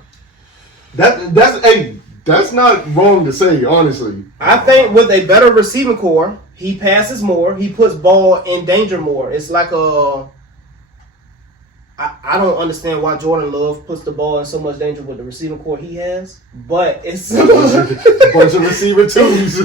That's not wrong to say, honestly. I think with a better receiving core, he passes more, he puts ball in danger more. It's like I don't understand why Jordan Love puts the ball in so much danger with the receiving core he has, but it's similar. A bunch of receiver twos.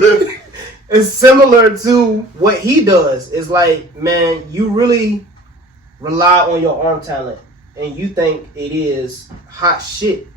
It's similar to what he does. It's like, man, you really rely on your arm talent, and you think it is hot shit,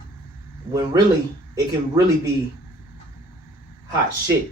when really it can really be hot shit,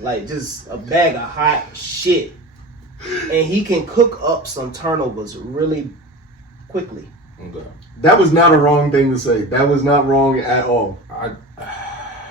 like just a bag of hot shit, and he can cook up some turnovers really quickly. Okay. That was not a wrong thing to say. That was not wrong at all.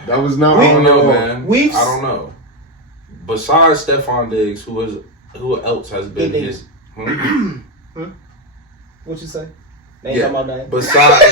That was not I wrong don't know, at all. man. I don't know. Besides Stephon Diggs, who else has been Big his? What you say? Name my name. Besides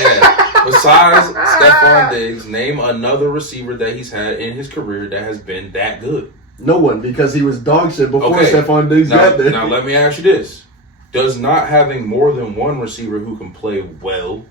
Stephon Diggs, name another receiver that he's had in his career that has been that good. No one, because he was dog shit before Okay. Stephon Diggs got there. Now let me ask you this. Does not having more than one receiver who can play well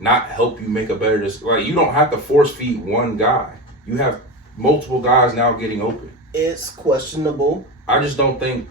not help you make a better decision? Like, you don't have to force feed one guy. You have multiple guys now getting open. It's questionable I just don't think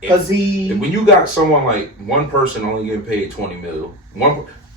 because when you got someone like one person only getting paid $20 million,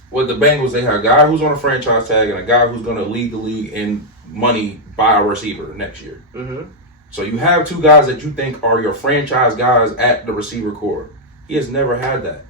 with the Bengals, they have a guy who's on a franchise tag and a guy who's going to lead the league in money by a receiver next year. Mm-hmm. So you have two guys that you think are your franchise guys at the receiver core. He has never had that.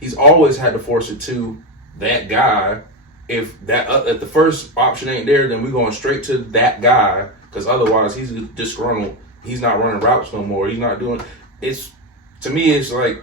He's always had to force it to that guy. If the first option ain't there, then we're going straight to that guy, because otherwise he's disgruntled. He's not running routes no more. He's not doing. To me, it's like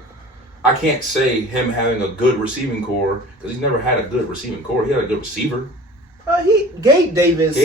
I can't say him having a good receiving core because he's never had a good receiving core. He had a good receiver. Gabe Davis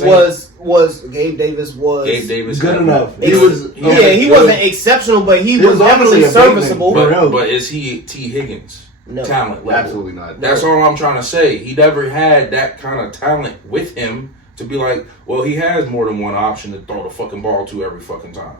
was good enough. He wasn't exceptional, but he was definitely serviceable. But is he T. Higgins talent level? Absolutely not. That's all I'm trying to say. He never had that kind of talent with him to be like, well, he has more than one option to throw the fucking ball to every fucking time.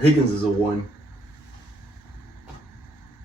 Higgins is a 1.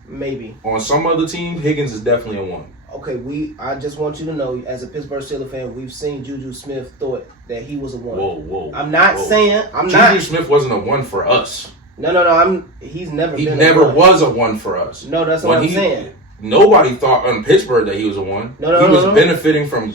Maybe. On some other team, Higgins is definitely a 1. Okay, I just want you to know, as a Pittsburgh Steelers fan, we've seen Juju Smith thought that he was a 1. Whoa. I'm not saying Juju Smith wasn't a 1 for us. No. He never was a 1 for us. No, that's what I'm saying. Nobody thought on Pittsburgh that he was a 1. He was benefiting from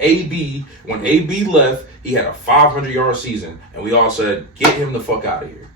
AB. When AB left, he had a 500-yard season, and we all said, get him the fuck out of here.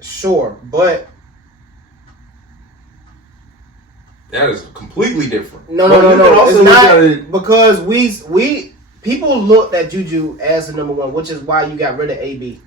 Sure, but That is completely different. No. Well, you can It's also look not at it- because we people looked at Juju as the number one, which is why you got rid of AB.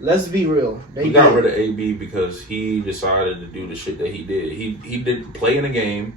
Let's be real. He got rid of AB because he decided to do the shit that he did. He didn't play in a game.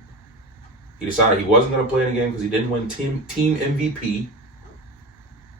He decided he wasn't going to play in a game because he didn't win team MVP.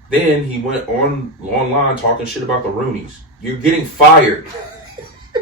Then he went online talking shit about the Roonies. You're getting fired.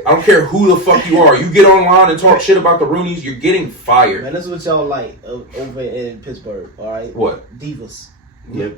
I don't care who the fuck you are. You get online and talk shit about the Roonies, you're getting fired. Man, this is what y'all like over in Pittsburgh, all right? What? Divas. Yep.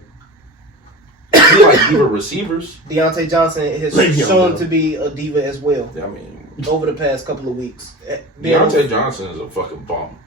You like diva receivers? Deontay Johnson has shown to be a diva as well I mean, over the past couple of weeks. Deontay Johnson is a fucking bum.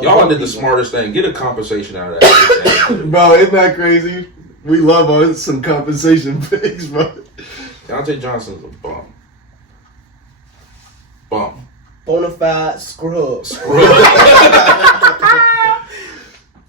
Y'all did the smartest thing. Get a compensation out of that. Bro, isn't that crazy? We love some compensation picks, bro. Deontay Johnson's a bum. Bum. Bonafide scrub.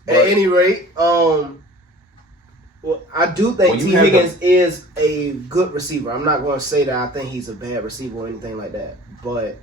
At any rate, well, I do think T. Higgins is a good receiver. I'm not going to say that I think he's a bad receiver or anything like that, but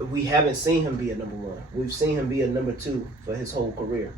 we haven't seen him be a number one. We've seen him be a number two for his whole career.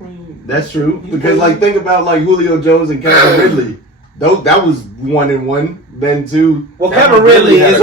That's true. Because think about Julio Jones and Calvin Ridley. That was 1-1. Then 2. Well, Calvin Ridley is.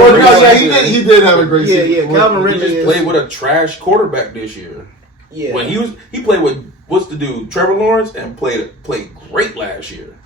He did have a great season. Yeah. Calvin Ridley just played with a trash quarterback this year. Yeah. When he played with what's the dude Trevor Lawrence and played great last year.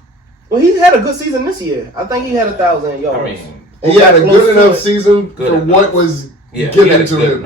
Well, he had a good season this year. I think he had 1,000 yards. I mean, he had a good enough season for what was given to him.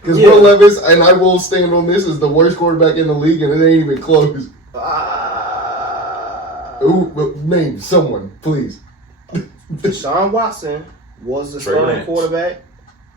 Because Will Levis, and I will stand on this, is the worst quarterback in the league, and it ain't even close. Name someone, please. Deshaun Watson was the starting quarterback.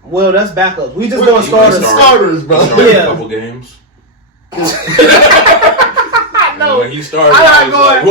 Well, that's backups. We just doing starters, bro. He started a couple games. No, when he started, I'm not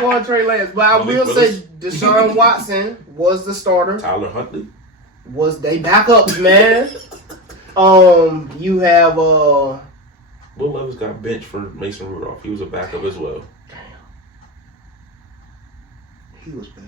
going Trey Lance, but I will say Deshaun Watson was the starter. Tyler Huntley was they backups, man. You have Will Levis got benched for Mason Rudolph. He was a backup as well. Damn. He was bad.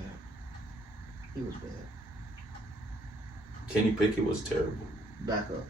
Kenny Pickett was terrible. Backup.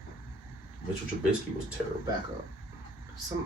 Mitchell Trubisky was terrible. Backup.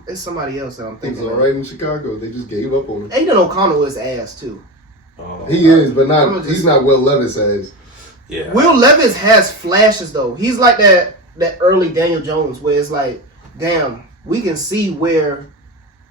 It's somebody else that I'm He's thinking. all right in Chicago. They just gave up on him. Aiden O'Connell was ass too. He is, but he's not Will Levis ass. Yeah. Will Levis has flashes though. He's like that early Daniel Jones where it's like, damn, we can see where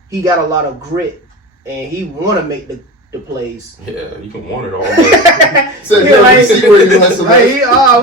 he got a lot of grit and he want to make the plays. Yeah, you can want it all. We see where you hustle.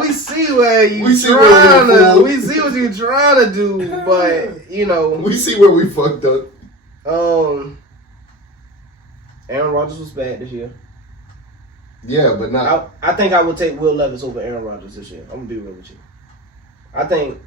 We see where you trying to. We see what you trying to do, but we see where we fucked up. Aaron Rodgers was bad this year. Yeah, but not. I think I would take Will Levis over Aaron Rodgers this year. I'm gonna be real with you. I think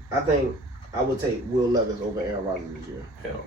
I would take Will Levis over Aaron Rodgers this year. Hell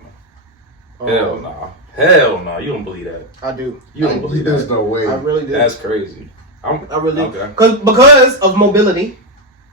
no. Hell no. You don't believe that. I do. You don't believe that. There's no way. I really do. That's crazy. I really do. Okay. Because of mobility,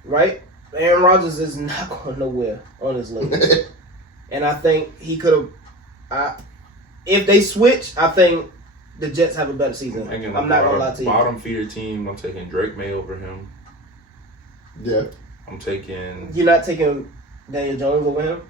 right? Aaron Rodgers is not going nowhere on his league. And I think he could have. If they switch, I think the Jets have a better season. I'm not going to lie to you. Bottom feeder team, I'm taking Drake May over him. Yeah. I'm taking. You're not taking Daniel Jones over him?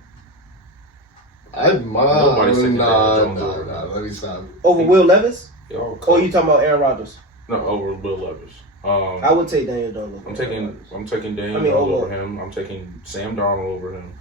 Nobody's taking Daniel Jones over him. Let me stop. Over Will Levis? Or are you talking about Aaron Rodgers? No, over Will Levis. I would take Daniel Jones over I'm taking Daniel Jones over him. I'm taking Sam Darnold over him.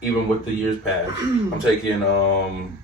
Even with the years past. I'm taking damn.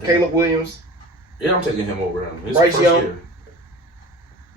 Caleb Williams. Yeah, I'm taking him over him. His Bryce Young. year.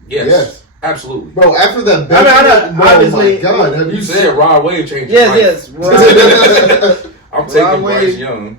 Yes. Absolutely. Bro, after that obviously, oh my God, have you said Rod Wave changed Yes. I'm taking Bryce Young.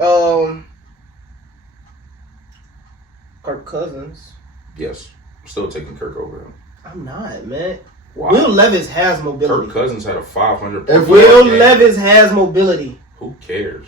Kirk Cousins. Yes. I'm still taking Kirk over him. I'm not, man. Why? Will Levis has mobility. Kirk Cousins had a 500. Will Levis has mobility. Who cares?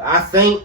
I think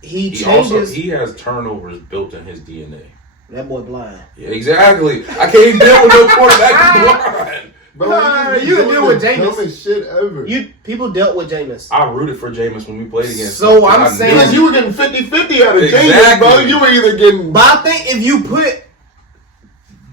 he changes. He has turnovers built in his DNA. That boy blind. Yeah, exactly. I can't deal with no quarterback blind. Bro, you can deal with Jameis. Dumbest shit ever. People dealt with Jameis. I rooted for Jameis when we played against him. So I'm saying because you were getting 50-50 out of Jameis, bro. You were either getting. But I think if you put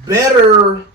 better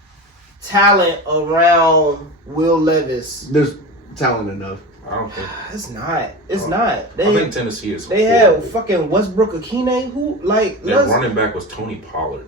talent around Will Levis. There's talent enough. I don't think. It's not. It's not. I think Tennessee is. They had fucking Westbrook Akine, who like their running back was Tony Pollard,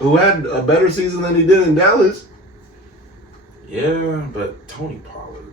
who had a better season than he did in Dallas. Yeah, but Tony Pollard,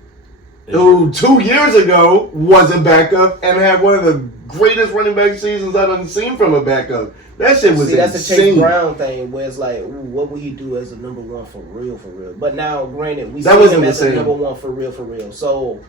who 2 years ago was a backup and had one of the greatest running back seasons I've seen from a backup. That shit was that's insane. the Chase Brown thing, where it's like, ooh, what would he do as a number one for real, for real? But now, granted, we see him as a number one for real, for real. So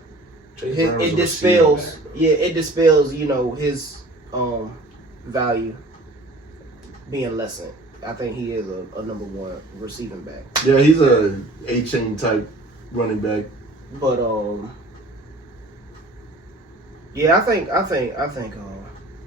it dispels, it dispels, his value being lessened. I think he is a number one receiving back. Yeah, he's a A-chain type running back. But I think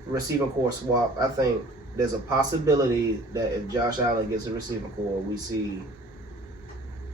receiving core swap. I think there's a possibility that if Josh Allen gets a receiving core, we see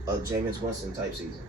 a Jameis Winston type season.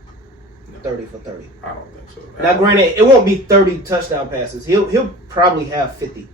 30 for 30. I don't think so. Now, granted, it won't be 30 touchdown passes. He'll probably have 50,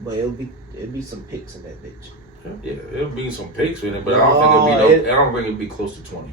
but it'll be some picks in that bitch. Yeah, it'll be some picks in it, but I don't think it'll be close to 20.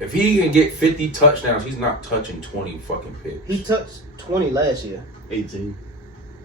If he can get 50 touchdowns, he's not touching 20 fucking picks. He touched 20 last year. 18.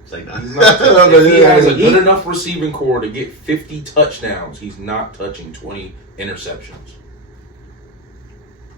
It's like he's not if he has a good enough receiving core to get 50 touchdowns, he's not touching 20 interceptions.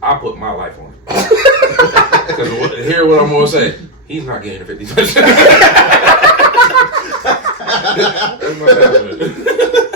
I put my life on it. Because hear what I'm going to say. He's not getting 50 touchdowns.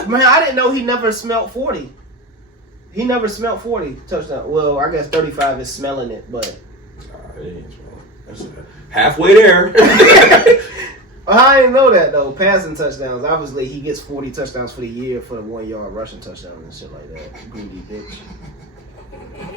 Man, I didn't know he never smelled 40. He never smelled 40 touchdowns. Well, I guess 35 is smelling it, but it ain't smelling. That's halfway there. I didn't know that though. Passing touchdowns. Obviously, he gets 40 touchdowns for the year for the 1 yard rushing touchdowns and shit like that. Greedy bitch.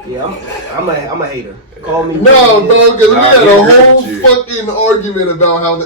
Yeah, I'm a hater. Call me. No, bro, because we had a whole fucking argument about how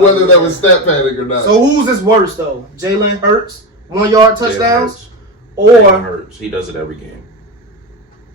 whether that was stat panic or not. So who's this worse though? Jalen Hurts 1 yard touchdowns, Jalen Hurts? He does it every game.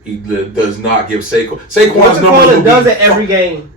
He does not give Saquon. Saquon's numbers does it every game.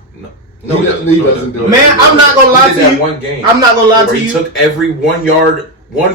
No, he doesn't do it. Man, I'm not gonna lie to you. One game. I'm not gonna lie to you. He took every 1 yard. We're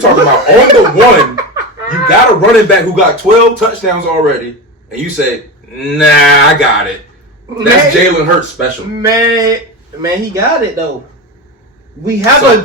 talking about on the one. You got a running back who got 12 touchdowns already, and you say, "Nah, I got it." That's Jalen Hurts special. Man, he got it though. We have a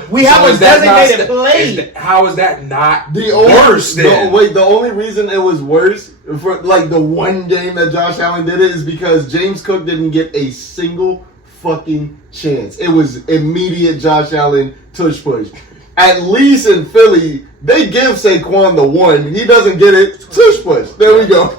designated play. How is that not worse? The only reason it was worse for like the one game that Josh Allen did it is because James Cook didn't get a single fucking chance. It was immediate Josh Allen tush push. At least in Philly, they give Saquon the one. He doesn't get it. Tush push. There we go.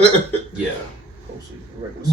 Yeah.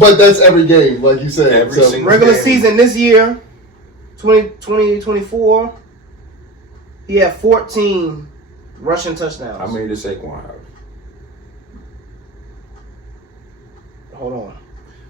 But that's every game, like you said. Every single regular game. Season this year, 2024, he had 14 rushing touchdowns. How many did Saquon have? Hold on.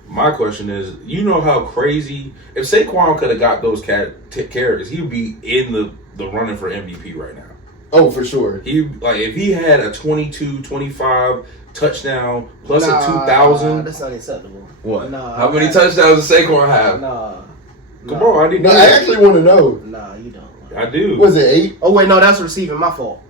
My question is, you know how crazy... If Saquon could have got those characters, he would be in the running for MVP right now. Oh, for sure. If he had a 22, 25 touchdown plus a 2,000... That's unacceptable. What? Nah, how many touchdowns does Saquon have? Come on, I need to know. I actually want to know. Nah, you don't. I do. Was it 8? Oh, wait, no, that's receiving. My fault.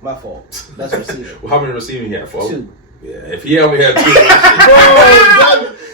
That's receiving. Well, how many receiving he had, 4? 2. Yeah, if he only had 2... Bro,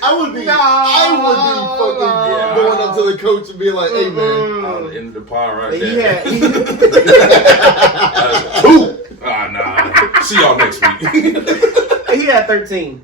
I would be fucking going up to the coach and being like, "Hey man, in the pod right there." Yeah. 2. Nah. See y'all next week. He had 13.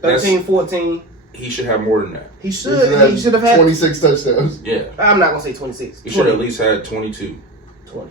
13, 14. He should have more than that. He should have had 26 touchdowns. Yeah. I'm not gonna say 26. He should have at least had 22. 20.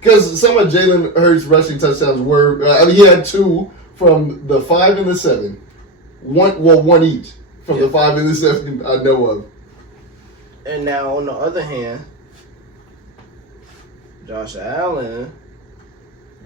Because some of Jalen Hurts' rushing touchdowns were, he had 2 from the 5 and the 7. One each from the 5 and the 7 I know of. And now on the other hand, Josh Allen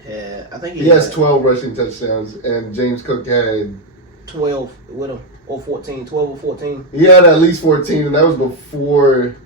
had, I think he has 12 rushing touchdowns, and James Cook had 12 with him, or 14, 12 or 14. He had at least 14, and that was before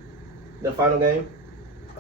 the final game.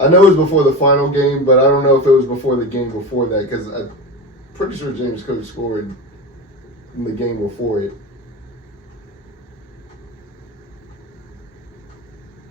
I know it was before the final game, but I don't know if it was before the game before that, because I'm pretty sure James Cook scored in the game before it.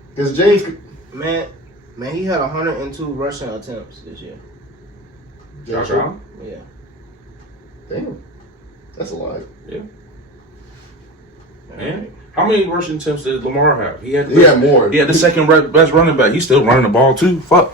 Because James... Man, he had 102 rushing attempts this year. Josh Allen? Yeah. Damn. That's a lot. Yeah. Man, how many rushing attempts did Lamar have? He had more. He had the second best running back. He's still running the ball too. Fuck.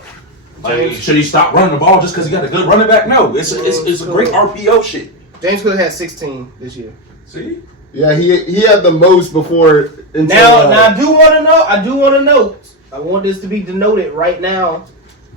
Like, should he stop running the ball just because he got a good running back? No, it's a great RPO shit. James Cook had 16 this year. See? Yeah, he had the most before. Now I do want to know. I want this to be denoted right now.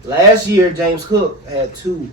Last year, James Cook had 2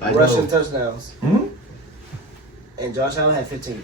rushing touchdowns, and Josh Allen had 15.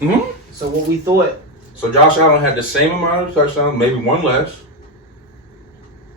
Mm-hmm. So what we thought. So Josh Allen had the same amount of touchdowns, maybe one less.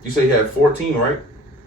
You say he had 14, right?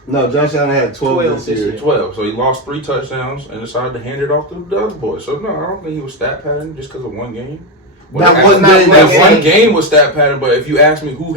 No, Josh Allen had 12 this year. 12. So he lost 3 touchdowns and decided to hand it off to the other boys. So no, I don't think he was stat padding just because of one game. That one game was stat padding, but if you ask me who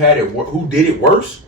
did it worse,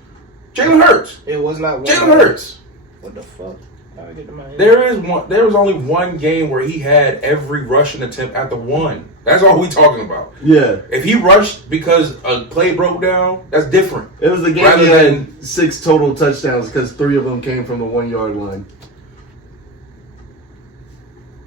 Jalen Hurts. It was not Jalen Hurts. What the fuck? How did I get to my head? There was only one game where he had every rushing attempt at the one. That's all we talking about. Yeah. If he rushed because a play broke down, that's different. It was the game Rather he than had 6 total touchdowns because 3 of them came from the 1 yard line.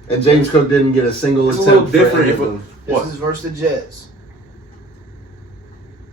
And James Cook didn't get a single It's a attempt. little different for if any of them. This is versus the Jets.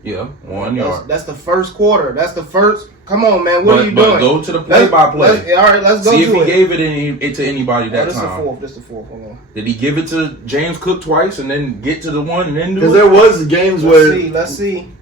Yeah, 1 yard. That's the first quarter. That's the first. Come on, man. What are you But doing? go to the play-by-play. All right, let's go See to if he it. gave it to anybody that This time. is the fourth. Hold on. Did he give it to James Cook twice and then get to the one and then do Because it? there was games where Let's see.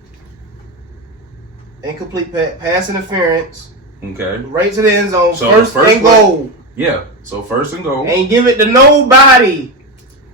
Incomplete pass interference. Okay. Right to the end zone. So first first and play- goal. Yeah. So first and goal. Ain't give it to nobody.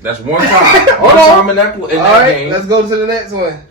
That's one time. Hold One on. time in that All right, game. let's go to the next one.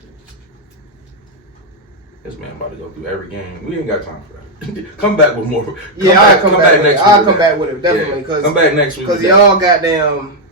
This man about to go through every game. We ain't got time for that. Come back with more. I'll come back with it. next I'll week come with back that. with it, definitely. Yeah. Cause, Come back next week. Because with that. y'all goddamn.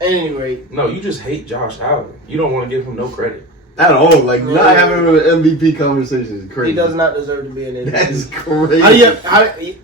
At any rate. No, you just hate Josh Allen. You don't want to give him no credit. at all, like not having an MVP conversation is crazy. He does not deserve to be an MVP. That is crazy.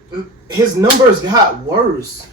His numbers got worse.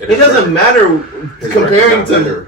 It doesn't matter comparing to.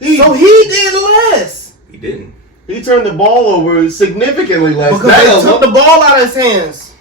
So he did less. He didn't. He turned the ball over significantly less. Because they took the ball out of his hands.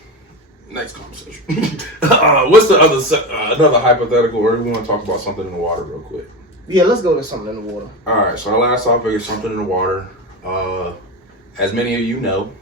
Next conversation. What's the other another hypothetical, or we want to talk about something in the water real quick? Yeah, let's go to something in the water. All right, so our last topic is something in the water. As many of you know,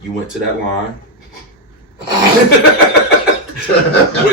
you went to that line. Went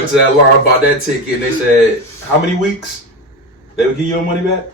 to that line, bought that ticket, and they said, how many weeks? They would give you your money back?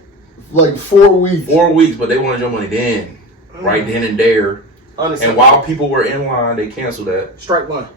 Like 4 weeks. 4 weeks, but they wanted your money then. Right then and there. Honestly. And while people were in line, they canceled that. Strike one.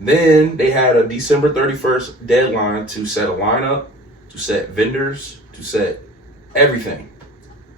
Then they had a December 31st deadline to set a lineup, to set vendors, to set everything.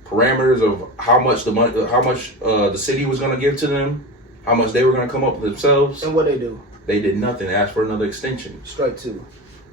Parameters of how much the money, the city was going to give to them, how much they were going to come up with themselves. And what they do? They did nothing. They asked for another extension. Strike two.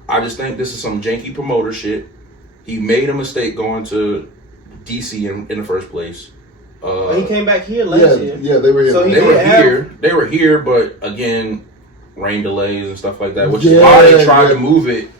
I just think this is some janky promoter shit. He made a mistake going to DC in the first place. He came back here last year. Yeah, they were here. So They were here, but again, rain delays and stuff like that, which is why they tried to move it.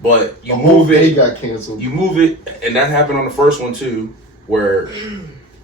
But you move it, he got canceled. You move it, and that happened on the first one too, where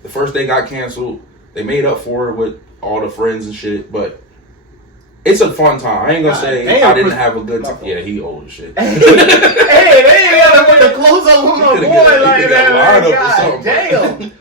the first day got canceled. They made up for it with all the friends and shit, but it's a fun time. I ain't gonna say I didn't have a good time. Yeah, he old as shit. Hey, they ain't gotta put the clothes up on my boy like that. God damn.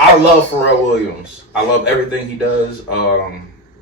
I love Pharrell Williams. I love everything he does.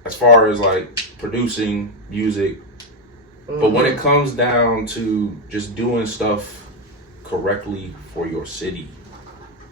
As far as like producing music, but when it comes down to just doing stuff correctly for your city,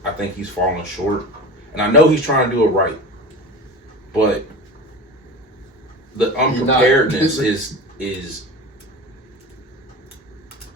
I think he's falling short. And I know he's trying to do it right, but the unpreparedness is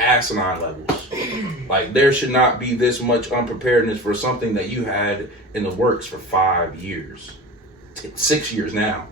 asinine levels. Like, there should not be this much unpreparedness for something that you had in the works for 5 years, 6 years now.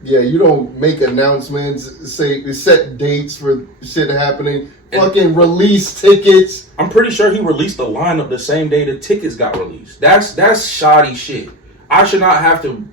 Yeah, you don't make announcements, set dates for shit happening, fucking release tickets. I'm pretty sure he released the lineup the same day the tickets got released. That's shoddy shit. I should not have to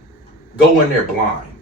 go in there blind.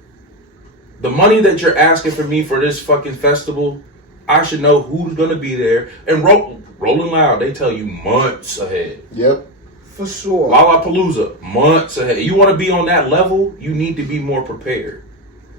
The money that you're asking for me for this fucking festival, I should know who's gonna be there. And Rolling Loud, they tell you months ahead. Yep. For sure. Lollapalooza, months ahead. You want to be on that level, you need to be more prepared.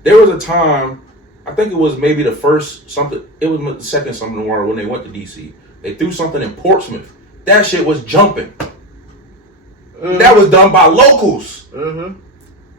There was a time, I think it was maybe the first something, it was the second something in the water when they went to DC. They threw something in Portsmouth. That shit was jumping. That was done by locals.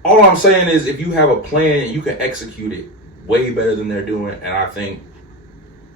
All I'm saying is if you have a plan, you can execute it way better than they're doing. And I think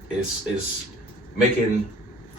it's making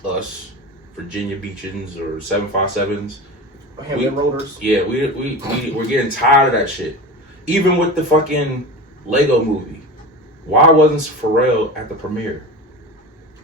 us Virginia Beachans or 757s. Rotors. Yeah, we're getting tired of that shit. Even with the fucking Lego movie. Why wasn't Pharrell at the premiere?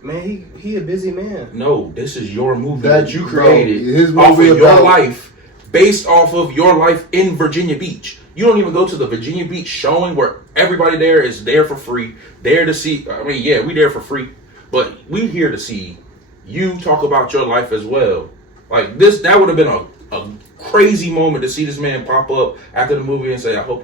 Man, he a busy man. No, this is your movie that you Bro, created his off of movie your about- life, based off of your life in Virginia Beach. You don't even go to the Virginia Beach showing where everybody there is there for free, there to see. I mean, yeah, we there for free, but we here to see you talk about your life as well. Like this, that would have been a crazy moment to see this man pop up after the movie and say, I hope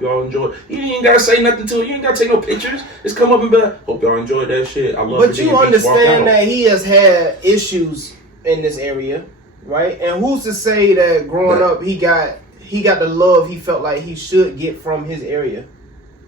y'all enjoyed. You ain't gotta say nothing to it. You ain't gotta take no pictures. Just come up and be like, hope y'all enjoyed that shit. I love But Virginia you Beach. understand that he has had issues in this area, right? And who's to say that growing up he got the love he felt like he should get from his area?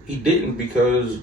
He didn't because,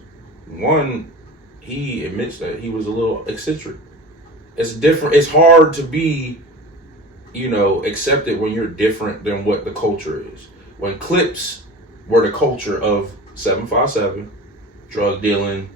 one, he admits that he was a little eccentric. It's different. It's hard to be, accepted when you're different than what the culture is. When Clips were the culture of 757, drug dealing,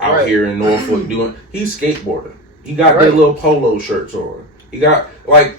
out here in Norfolk he's skateboarding. He got their little polo shirts on. He got, I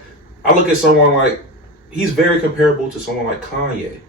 look at someone like, he's very comparable to someone like Kanye.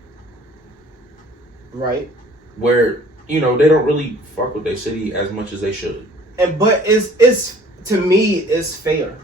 Right. Where, they don't really fuck with their city as much as they should. But it's to me, it's fair.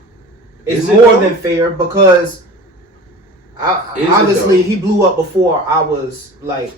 It's Is it more though? than fair because obviously he blew up before I was like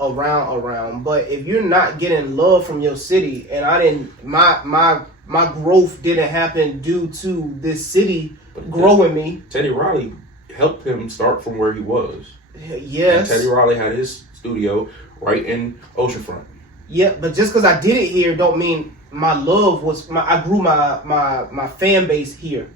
around. But if you're not getting love from your city, and I didn't, my growth didn't happen due to this city growing me. Teddy Riley helped him start from where he was. Yes. And Teddy Riley had his studio right in Oceanfront. Yeah, but just because I did it here don't mean my love was I grew my fan base here.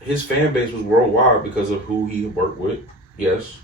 His fan base was worldwide because of who he worked with. Yes.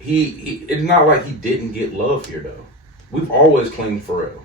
He it's not like he didn't get love here though. We've always claimed Pharrell.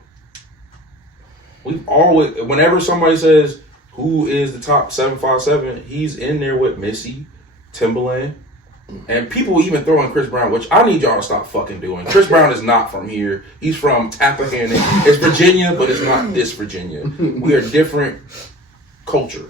We've always, whenever somebody says who is the top 757, he's in there with Missy, Timbaland, and people even throw in Chris Brown, which I need y'all to stop fucking doing. Chris Brown is not from here. He's from Tappahannock. It's Virginia, but it's not this Virginia. We are different culture.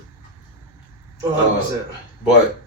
100%. But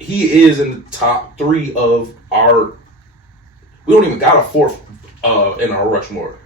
he is in the top 3 of our. We don't even got a 4th in our Rushmore.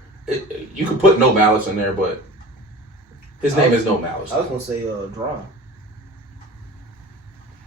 You could put No Malice in there, but his name is No Malice. I was gonna say Drum.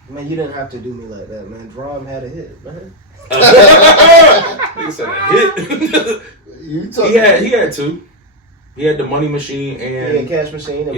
Man, you didn't have to do me like that, man. Drum had a hit, man. He said a hit. He had 2. He had the Money Machine and Cash Machine and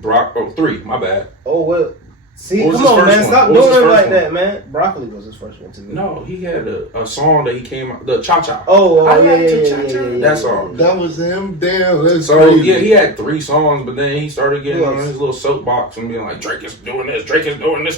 Broccoli. 3. My bad. Oh well. See, What was come his on, first man. one? Stop What was doing his it first like one? that, man. Broccoli was his first one to me. No, he had a song that he came out, the Cha Cha. Yeah. That song. That was him. Damn, that's So crazy. yeah, he had 3 songs, but then he started getting on his little soapbox and being like, Drake is doing this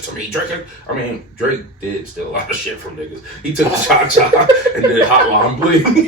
to me. Drake did steal a lot of shit from niggas. He took Cha Cha and did Hotline Bling.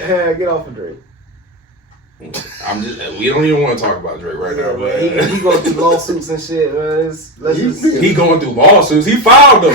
Yeah, get off of Drake. We don't even want to talk about Drake right now, but He going through lawsuits and shit, man. he going through lawsuits. He filed them.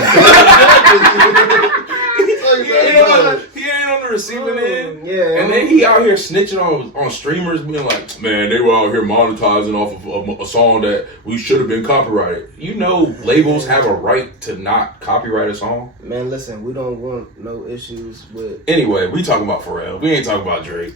He ain't on the receiving end. Yeah. And then he out here snitching on streamers, being like, man, they were out here monetizing off of a song that we should have been copyrighted. Labels have a right to not copyright a song. Man, listen, we don't want no issues with. Anyway, we talking about Pharrell. We ain't talking about Drake.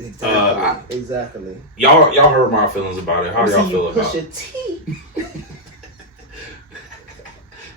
Exactly. Y'all heard my feelings about it. How do y'all feel about it?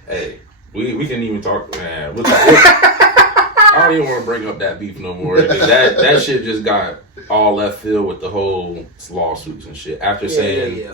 Hey, we can even talk, man. I don't even want to bring up that beef no more. That shit just got all left field with the whole lawsuits and shit. After saying,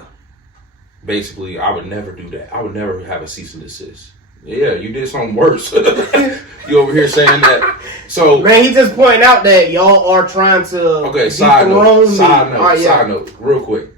basically, I would never do that. I would never have a cease and desist. Yeah, you did something worse. You over here saying that. So man, he just pointing out that y'all are trying to. Okay, side note, real quick.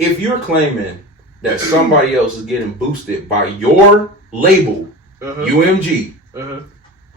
If you're claiming that somebody else is getting boosted by your label, UMG,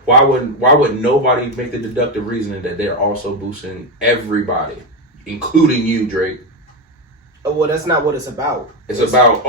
Why would nobody make the deductive reasoning that they're also boosting everybody, including you, Drake? Well, that's not what it's about. It's about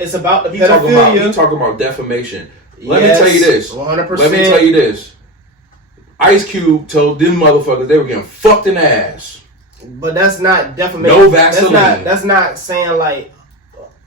it's about the you pedophilia. talking about defamation. Let me Yes, tell you this. 100%. Let me tell you this. Ice Cube told them motherfuckers they were getting fucked in the ass. But that's not defamation. No Vaseline. That's not saying like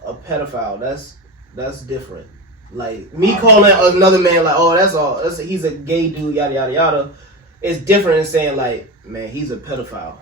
a pedophile. That's different. Like me calling another man like, oh, that's all. He's a gay dude. Yada yada yada. It's different than saying like, man, he's a pedophile.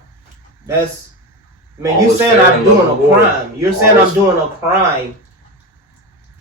That's man. You saying I'm doing a crime. You're saying I'm doing a crime.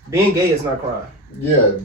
Being gay is not a crime. Yeah.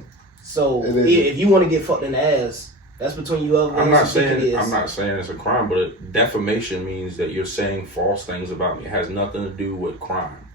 So if you want to get fucked in the ass, that's between you. I'm not saying it's a crime, but defamation means that you're saying false things about me. It has nothing to do with crime.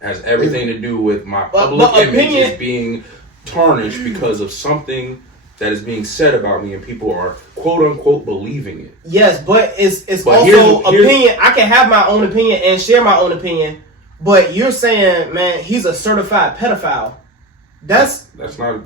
It has everything to do with my public image is being tarnished because of something that is being said about me, and people are quote unquote believing it. Yes, but it's also opinion. I can have my own opinion and share my own opinion, but you're saying, man, he's a certified pedophile. That's not.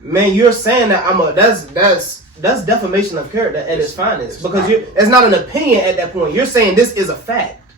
Man, you're saying that that's defamation of character at its finest, because it's not an opinion at that point. You're saying this is a fact,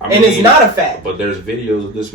and it's not a fact. But there's videos of this.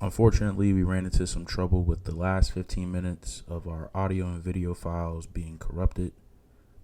Unfortunately, we ran into some trouble with the last 15 minutes of our audio and video files being corrupted,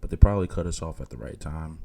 but they probably cut us off at the right time.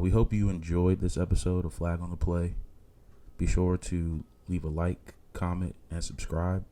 We hope you enjoyed this episode of Flag on the Play. Be sure to leave a like, comment, and subscribe.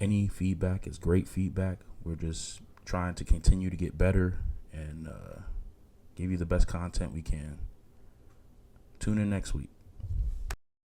Any feedback is great feedback. We're just trying to continue to get better and give you the best content we can. Tune in next week.